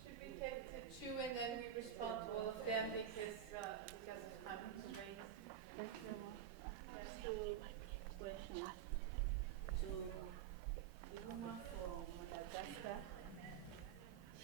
Should we take the two and then we respond to all of them because of time constraints? Two questions to the woman from Madagascar.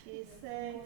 She said,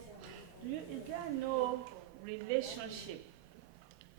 is there no relationship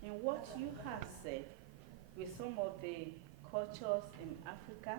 in what you have said with some of the cultures in Africa?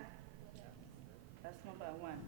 That's number one.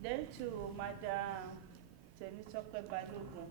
Then to Madam Temitope Balogun,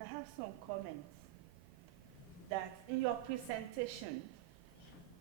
I have some comments that in your presentation,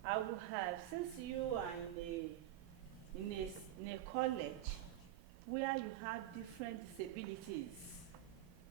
I will have, since you are in a college where you have different disabilities,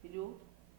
you know,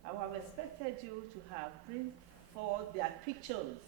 I would have expected you to have bring forward their pictures,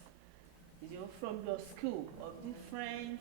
you know, from your school of different,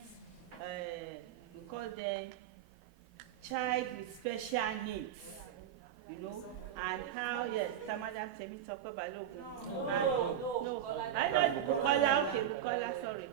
we call them child with special needs, you know, and how, yes, Madam Temitope Balogun. No, I know Bukola, okay, Bukola, sorry.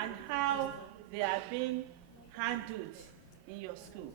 And how they are being handled in your school.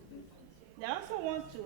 I also want to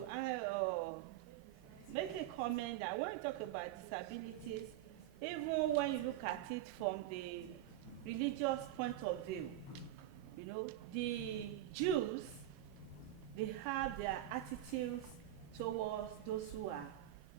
make a comment that when you talk about disabilities, even when you look at it from the religious point of view, you know, the Jews, they have their attitudes towards those who are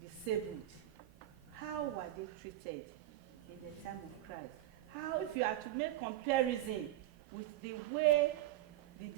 disabled. How were they treated in the time of Christ? How, if you are to make comparison with the way the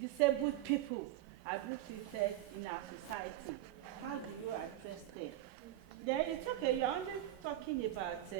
disabled people are being treated in our society, how do you address them? Then it's okay, you're only talking about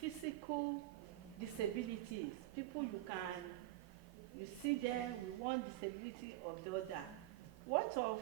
physical disabilities. People you see them with one disability or the other. What of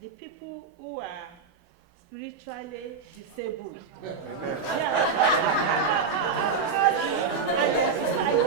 the people who are spiritually disabled? Yeah. How do you identify them?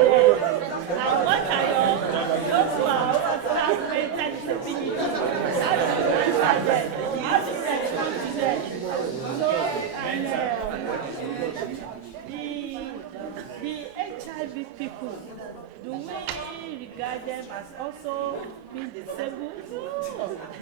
And what are those who also have mental disabilities? How do you answer them? How do you respond to them? So, and the HIV people, do we regard them as also being disabled?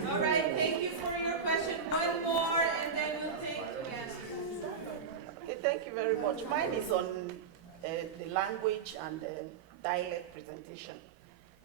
All right, thank you for your question. One more, and then we'll take two answers. Okay, thank you very much. Mine is on the language and dialect presentation.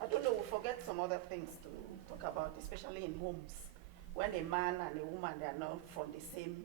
I don't know, we forget some other things to talk about, especially in homes. When a man and a woman, they are not from the same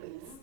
place.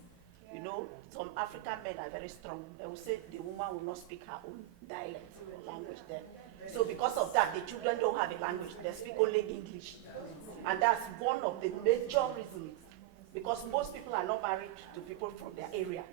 You know, some African men are very strong. They will say the woman will not speak her own dialect or language there. So because of that, the children don't have a language. They speak only English. And that's one of the major reasons. Because most people are not married to people from their area.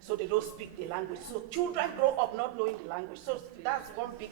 So they don't speak the language. So children grow up not knowing the language. So that's one big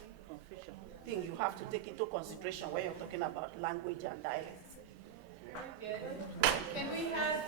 thing you have to take into consideration when you're talking about language and dialect. Good. Can we have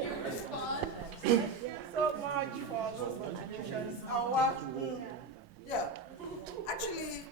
you respond? Thank you so much for those contributions. Yeah, actually,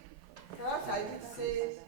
perhaps I did say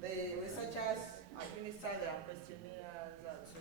the researchers administer their questionnaires to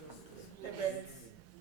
parents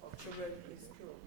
of children in school.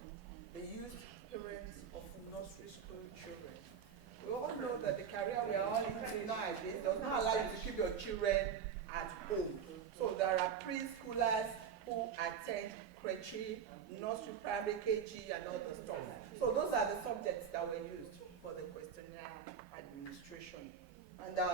They used parents of nursery school children. We all know that the career we are all into nowadays does not allow you to keep your children at home. So there are preschoolers who attend crèche, nursery, primary, KG, and all the stuff. So those are the subjects that were used for the questionnaire administration. And so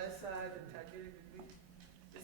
I said, you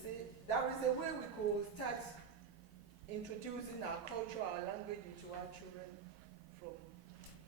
see, there is a way we could start introducing our culture, our language into our children from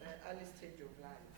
an early stage of life.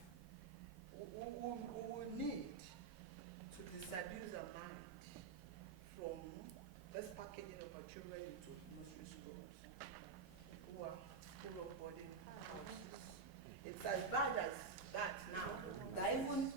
We need to disabuse our mind from this packaging of our children into nursery schools who are full of boarding houses. It's as bad as that now. That even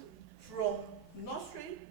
from nursery,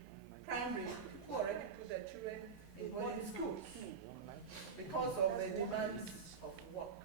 primary, people already put their children in boarding schools because of the demands of work.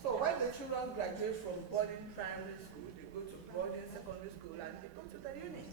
So when the children graduate from boarding primary school, they go to boarding secondary school and they go to the uni.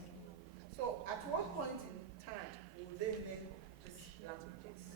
So at what point in time will they learn this language?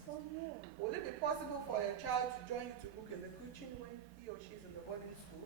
Will it be possible for a child to join you to cook in the kitchen when he or she is in the boarding school?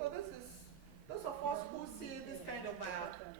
So this is, those of us who see this kind of lifestyle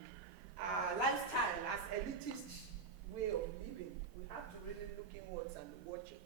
as elitist way of living, we have to really look inwards and watch it.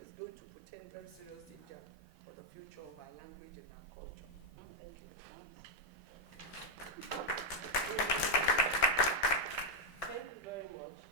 It's going to portend very serious danger for the future of our language and our culture. Thank you. Thank you very much.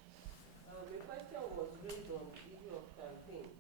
The question was raised on the issue of campaign,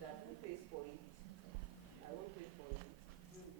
that who pays for it? I won't pay for it,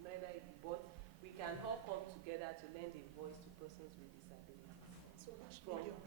neither you, but we can all come together to lend a voice to persons with disabilities. So which From, medium?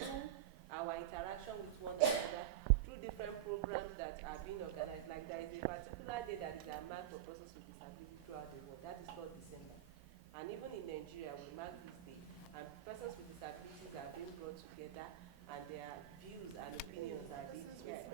through our interaction with one another, through different programs that are being organized, like there is a particular day that is a mark for persons with disabilities throughout the world, that is called December. And even in Nigeria, we mark this day, and persons with disabilities are being brought together, and their views and opinions are being shared.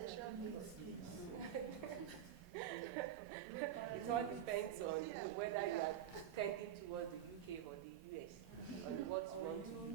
It all depends on whether you are tending towards the UK or the US, on what you want to use.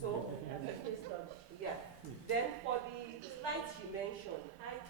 So, yeah. Then for the slides you mentioned, if I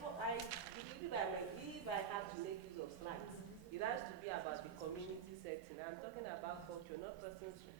have to make use of slides, it has to be about the community setting. I'm talking about culture, not persons with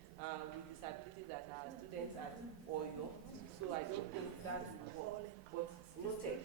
disabilities that are students at OYO. So I don't think that will work, but noted.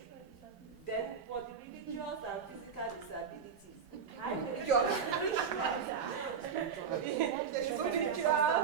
Then for the religious and physical disabilities, I think your spiritual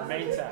mental.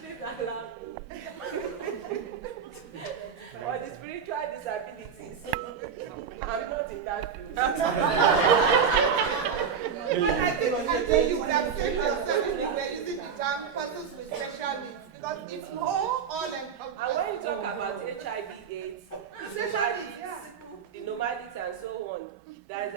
Please allow me. For the spiritual disabilities, I'm not in that field. But I think you would have said yourself if you were using the term persons with special needs, because it's more all-encompassing. And when you talk about HIV/AIDS, the nomadics and so on, there is a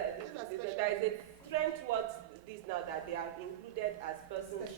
trend towards this now that they are included as persons with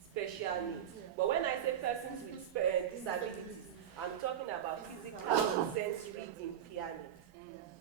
special needs. But when I say persons with disabilities, I'm talking about physical sensory impairment.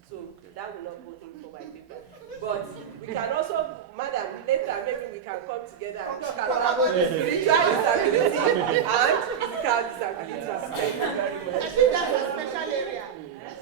So that will not go in for my paper. But we can also, madam, later maybe we can come together and talk about spiritual disability and physical disability. Thank you very much. I think that's a special area.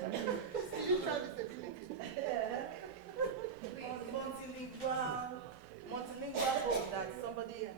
Spiritual disability. Multilingual home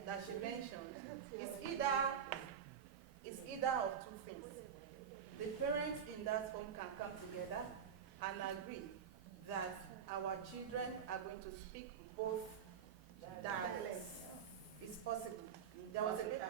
that she mentioned is either of two things. The parents in that home can come together and agree that our children are going to speak both dialects. It's possible. There was a paper.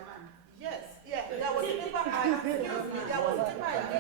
Yes, yeah. There was a paper. There was a paper I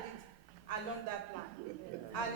did along that line, and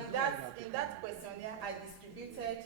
in that questionnaire I distributed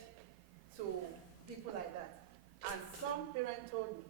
to people like that, and some parents told me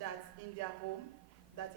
that in their homes that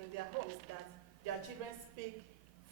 their children speak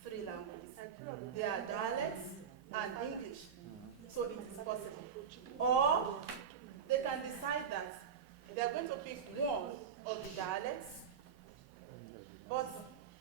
3 languages. There are dialects and English, so it is possible. Or they can decide that they are going to pick one of the dialects, but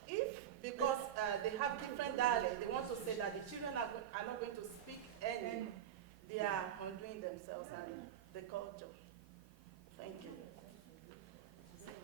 if, because they have different dialects, they want to say that the children are not going to speak any, they are undoing themselves and the culture. Thank you.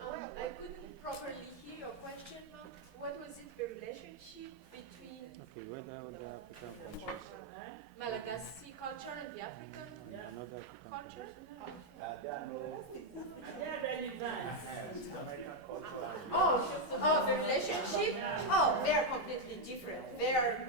I couldn't properly hear your question, ma'am. What was it, the relationship between Whether the African countries, Malagasy culture and the African another African culture? There are no American culture. The relationship? They're completely different. They're,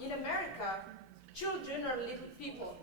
in America, children are little people.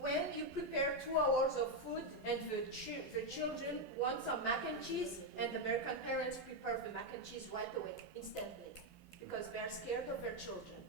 When you prepare 2 hours of food and the children want some mac and cheese, and the American parents prepare the mac and cheese right away, instantly, because they're scared of their children.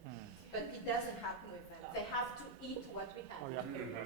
But it doesn't happen with them. They have to eat what we have.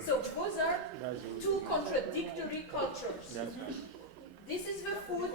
So those are 2 contradictory cultures. This is the food,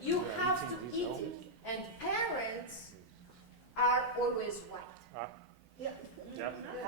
you have to eat it. And parents are always right. Yeah.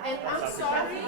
And I'm sorry,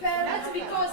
parents, because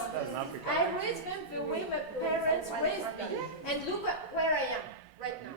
I raised them the way my parents raised me. And look at where I am right now.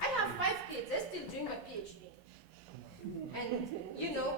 I have 5 kids, they're still doing my PhD. And,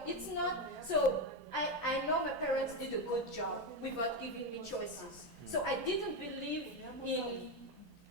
it's not, so I know my parents did a good job without giving me choices. So I didn't believe in,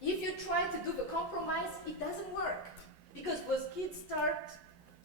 if you try to do the compromise, it doesn't work. Because those kids start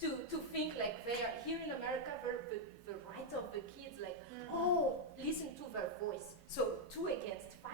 to think like they are here in America, the right of the kids, like, oh, listen to their voice. So 2 against 5?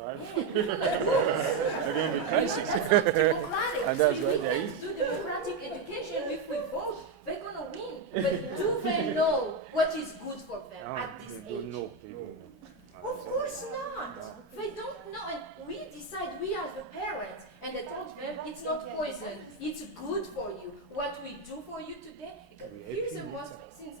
They're going to be crisis. Democratic. And that's so why if we there can't is. do democratic education, if we vote, they're going to win. But do they know what is good for them at this They age? don't know. They don't know. Of course not. They don't know, and we decide, we are the parents, and I told them it's not poison, it's good for you. What we do for you today, because here's the most, since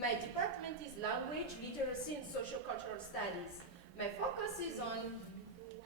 my department is language, literacy, and social-cultural studies. My focus is on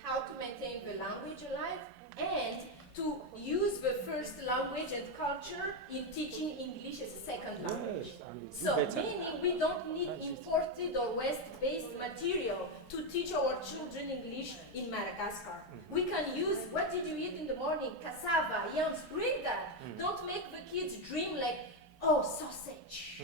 how to maintain the language alive and to use the first language and culture in teaching English as a second language. So, meaning we don't need imported or West-based material to teach our children English in Madagascar. We can use, what did you eat in the morning? Cassava, yams, bring that. Don't make the kids dream like, oh, sausage,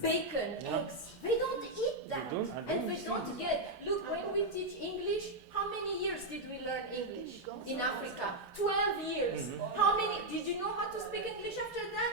bacon, eggs. They don't eat that. And they don't get, look, when we teach English, how many years did we learn English in Africa? 12 years. How many, did you know how to speak English after that?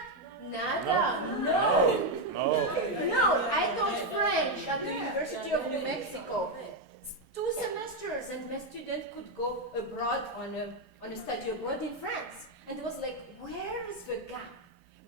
Nada. No, I taught French at the University of New Mexico. 2 semesters, and my student could go abroad on a study abroad in France. And it was like, where is the gap?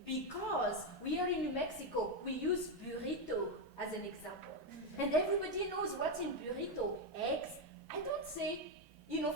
Because we are in New Mexico, we use burrito as an example. And everybody knows what's in burrito. Eggs. I don't say,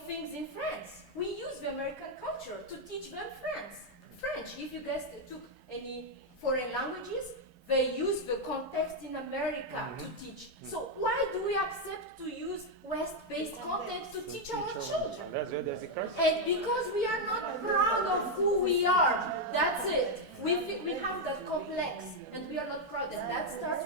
things in France. We use the American culture to teach them French. If you guys took any foreign languages, they use the context in America to teach. So why do we accept to use West-based content to teach our children? That's where there's a crisis. And because we are not proud of who we are, that's it. We have that complex, and we are not proud, and that starts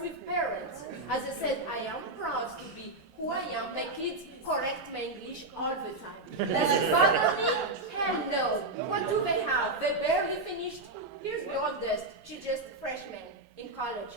with parents. As I said, I am proud to be who I am. My kids correct my English all the time. Does it bother me? Hell no. What do they have? They barely finished. Here's the oldest. She's just a freshman in college.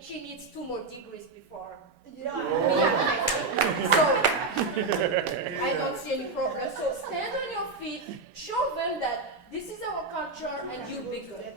She needs 2 more degrees before. So, I don't see any problem. So stand on your feet, show them that this is our culture and you'll be good.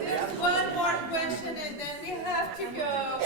There's one more question and then we have to go.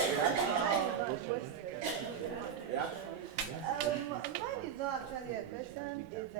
Mine is not actually a question, it's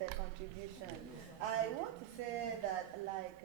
a contribution. I want to say that, like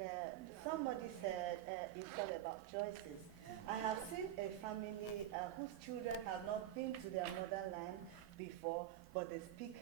somebody said, it's all about choices. I have seen a family whose children have not been to their motherland before, but they speak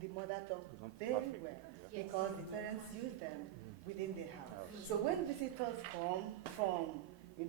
the mother tongue very well because the parents use them within the house. So when visitors come from, the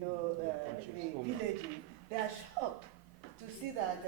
villages, they are shocked to see that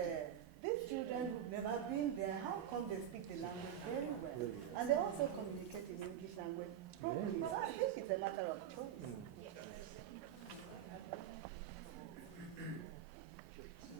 these children who've never been there, how come they speak the language very well? And they also communicate in English language properly. So I think it's a matter of choice.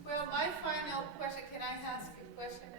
Well, my final question, can I ask a question?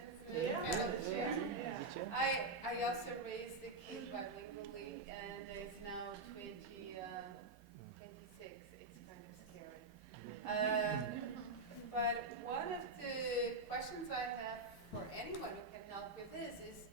I also raised a kid bilingually, and it's now 26. It's kind of scary. But one of the questions I have for anyone who can help with this is,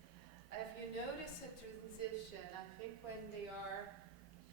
have you noticed a transition? I think when they are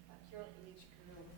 like your age group,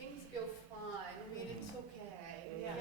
things go fine. I mean, it's okay.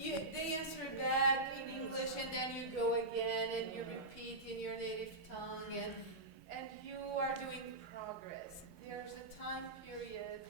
They answer back in English, and then you go again, and you repeat in your native tongue, and you are doing progress. There's a time period,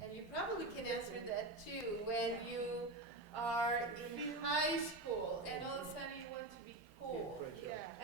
and you probably can answer that too, when you are in high school, and all of a sudden you want to be cool.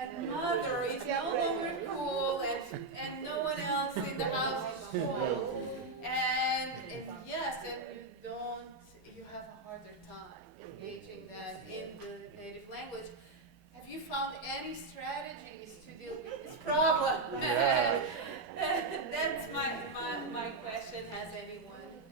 And mother is no longer cool, and no one else in the house is cool. And you have a harder time engaging them in the native language. Have you found any strategies to deal with this problem? That's my question. Has anyone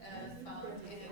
found any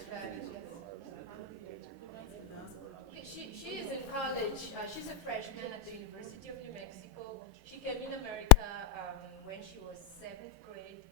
strategies? She is in college. She's a freshman at the University of New Mexico. She came in America when she was 7th grade,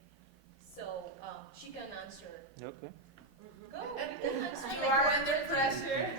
so she can answer. Okay. Go. You are under pressure.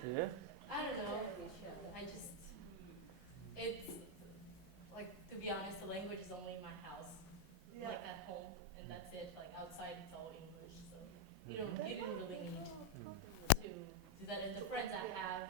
Yeah. I don't know. It's like, to be honest, the language is only in my house, like at home, and that's it. Like outside, it's all English, so you didn't really need to do that. And the friends I have,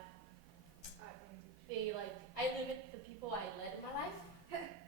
I limit the people I let in my life.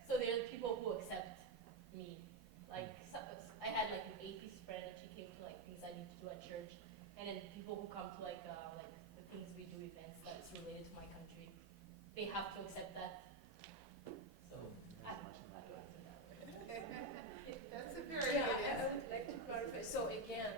So there are people who accept me. Like I had like an atheist friend, and she came to like things I need to do at church, and then people who come to like the things we do, events that's related to my country, they have to accept that. So I don't know. That's a very Yeah, good I answer. would like to clarify. So again,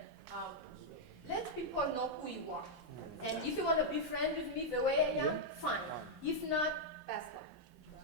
let people know who you are. And if you want to be friends with me the way I am, fine. If not, basta.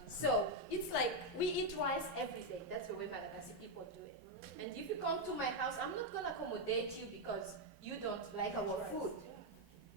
So it's like we eat rice every day. That's the way Madagascar people do it. And if you come to my house, I'm not going to accommodate you because you don't like our food.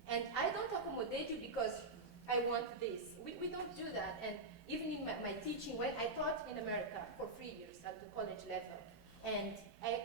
And I don't accommodate you because I want this. We don't do that. And even in my teaching, when I taught in America for 3 years at the college level, and I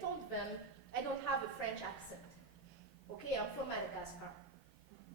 told them I don't have a French accent. Okay, I'm from Madagascar.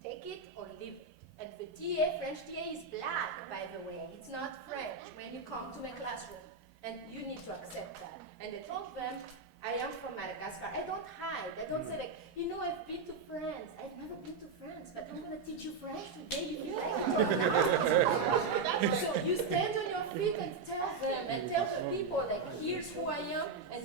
Take it or leave it. And the TA, French TA is black, by the way. It's not French when you come to my classroom. And you need to accept that. And I told them, I am from Madagascar. I don't hide. I don't say like, I've been to France. I've never been to France, but I'm going to teach you French today. You like it or not? So you stand on your feet and tell them, and tell the people, like, here's who I am, and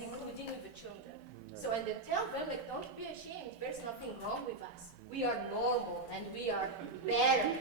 including with the children. So, and then tell them, like, don't be ashamed. There's nothing wrong with us. We are normal, and we are better.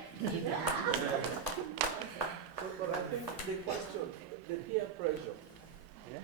But I think the question, the peer pressure.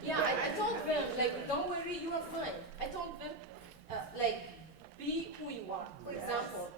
Yeah, I told them, like, don't worry, you are fine. I told them, like, be who you are. For example,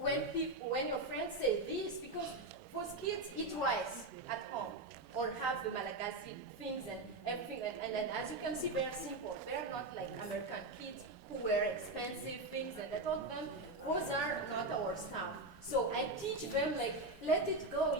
when your friends say this, because most kids eat rice at home, or have the Malagasy things and everything, and as you can see, they are simple. They are not like American kids who wear expensive things, and I told them, those are not our stuff. So I teach them, like, let it go.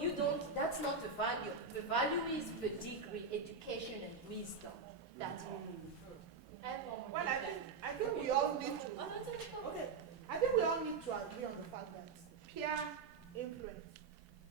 That's not the value. The value is the degree, education, and wisdom. That's all. Well, I think we all need to. Okay, I think we all need to agree on the fact that peer influence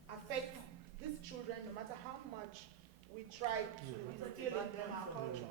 affects these children, no matter how much we try to instill in them our culture.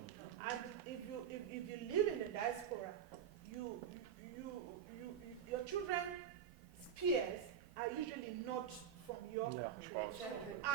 And if you live in the diaspora, your children's peers are usually not from your country.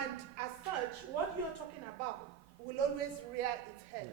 And as such, what you're talking about will always rear its head.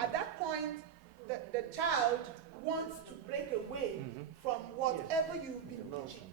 At that point, the child wants to break away from whatever you've been teaching.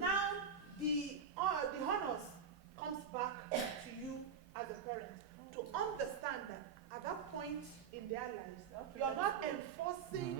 Now, the honors comes back to you as a parent to understand that at that point in their lives, you're not enforcing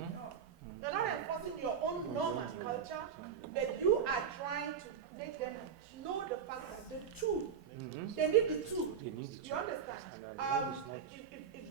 your own norm and culture, but you are trying to make them know the fact that the two, they need the two. You understand?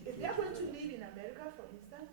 If they're going to live in America, for instance,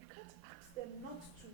you can't ask them not to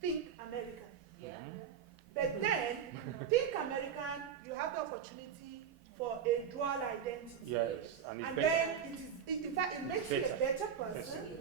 think American. But then, think American, you have the opportunity for a dual identity. Yes, and then in fact, it makes you a better person.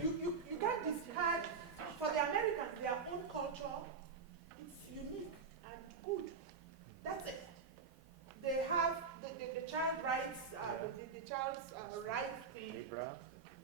You can't discard, for the Americans, their own culture, it's unique and good. That's it. They have the child rights, the child's rights thing.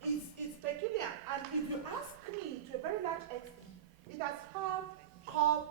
It's peculiar. And if you ask me, to a very large extent, it has helped curb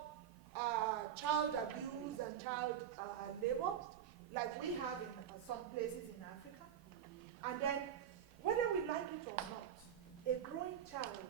child abuse and child labor, like we have in some places in Africa. And then, whether we like it or not, a growing child,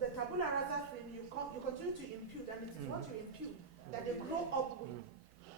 the tabula rasa thing, you continue to impute, and it is what you impute that they grow up with.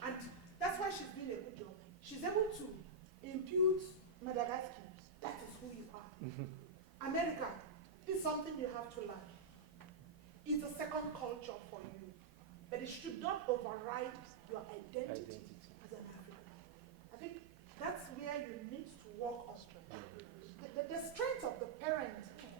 And that's why she's doing a good job. She's able to impute Madagascar. That is who you are. America is something you have to learn. It's a second culture for you. But it should not override your identity as an African. I think that's where you need to work on strength. The strength of the parent,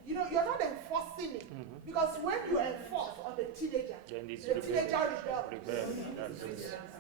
you're not enforcing it. Because when you enforce on the teenager rebels.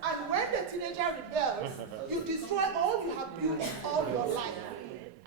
And when the teenager rebels, you destroy all you have built all your life.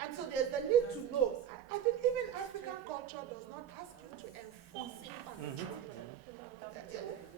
And so there's the need to know, I think even African culture does not ask you to enforce it on the children.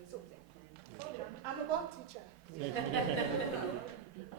So, I'm a born teacher.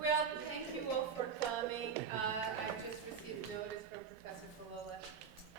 Well, thank you all for coming. I just received notice from Professor Falola,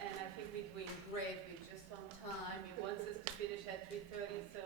and I think we're doing great. We're just on time. He wants us to finish at 3:30, so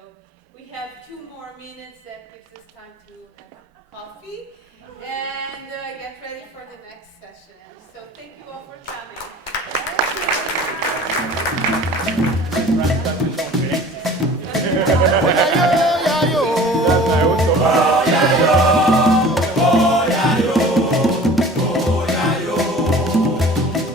we have 2 more minutes. That gives us time to have coffee and get ready for the next session. So thank you all for coming.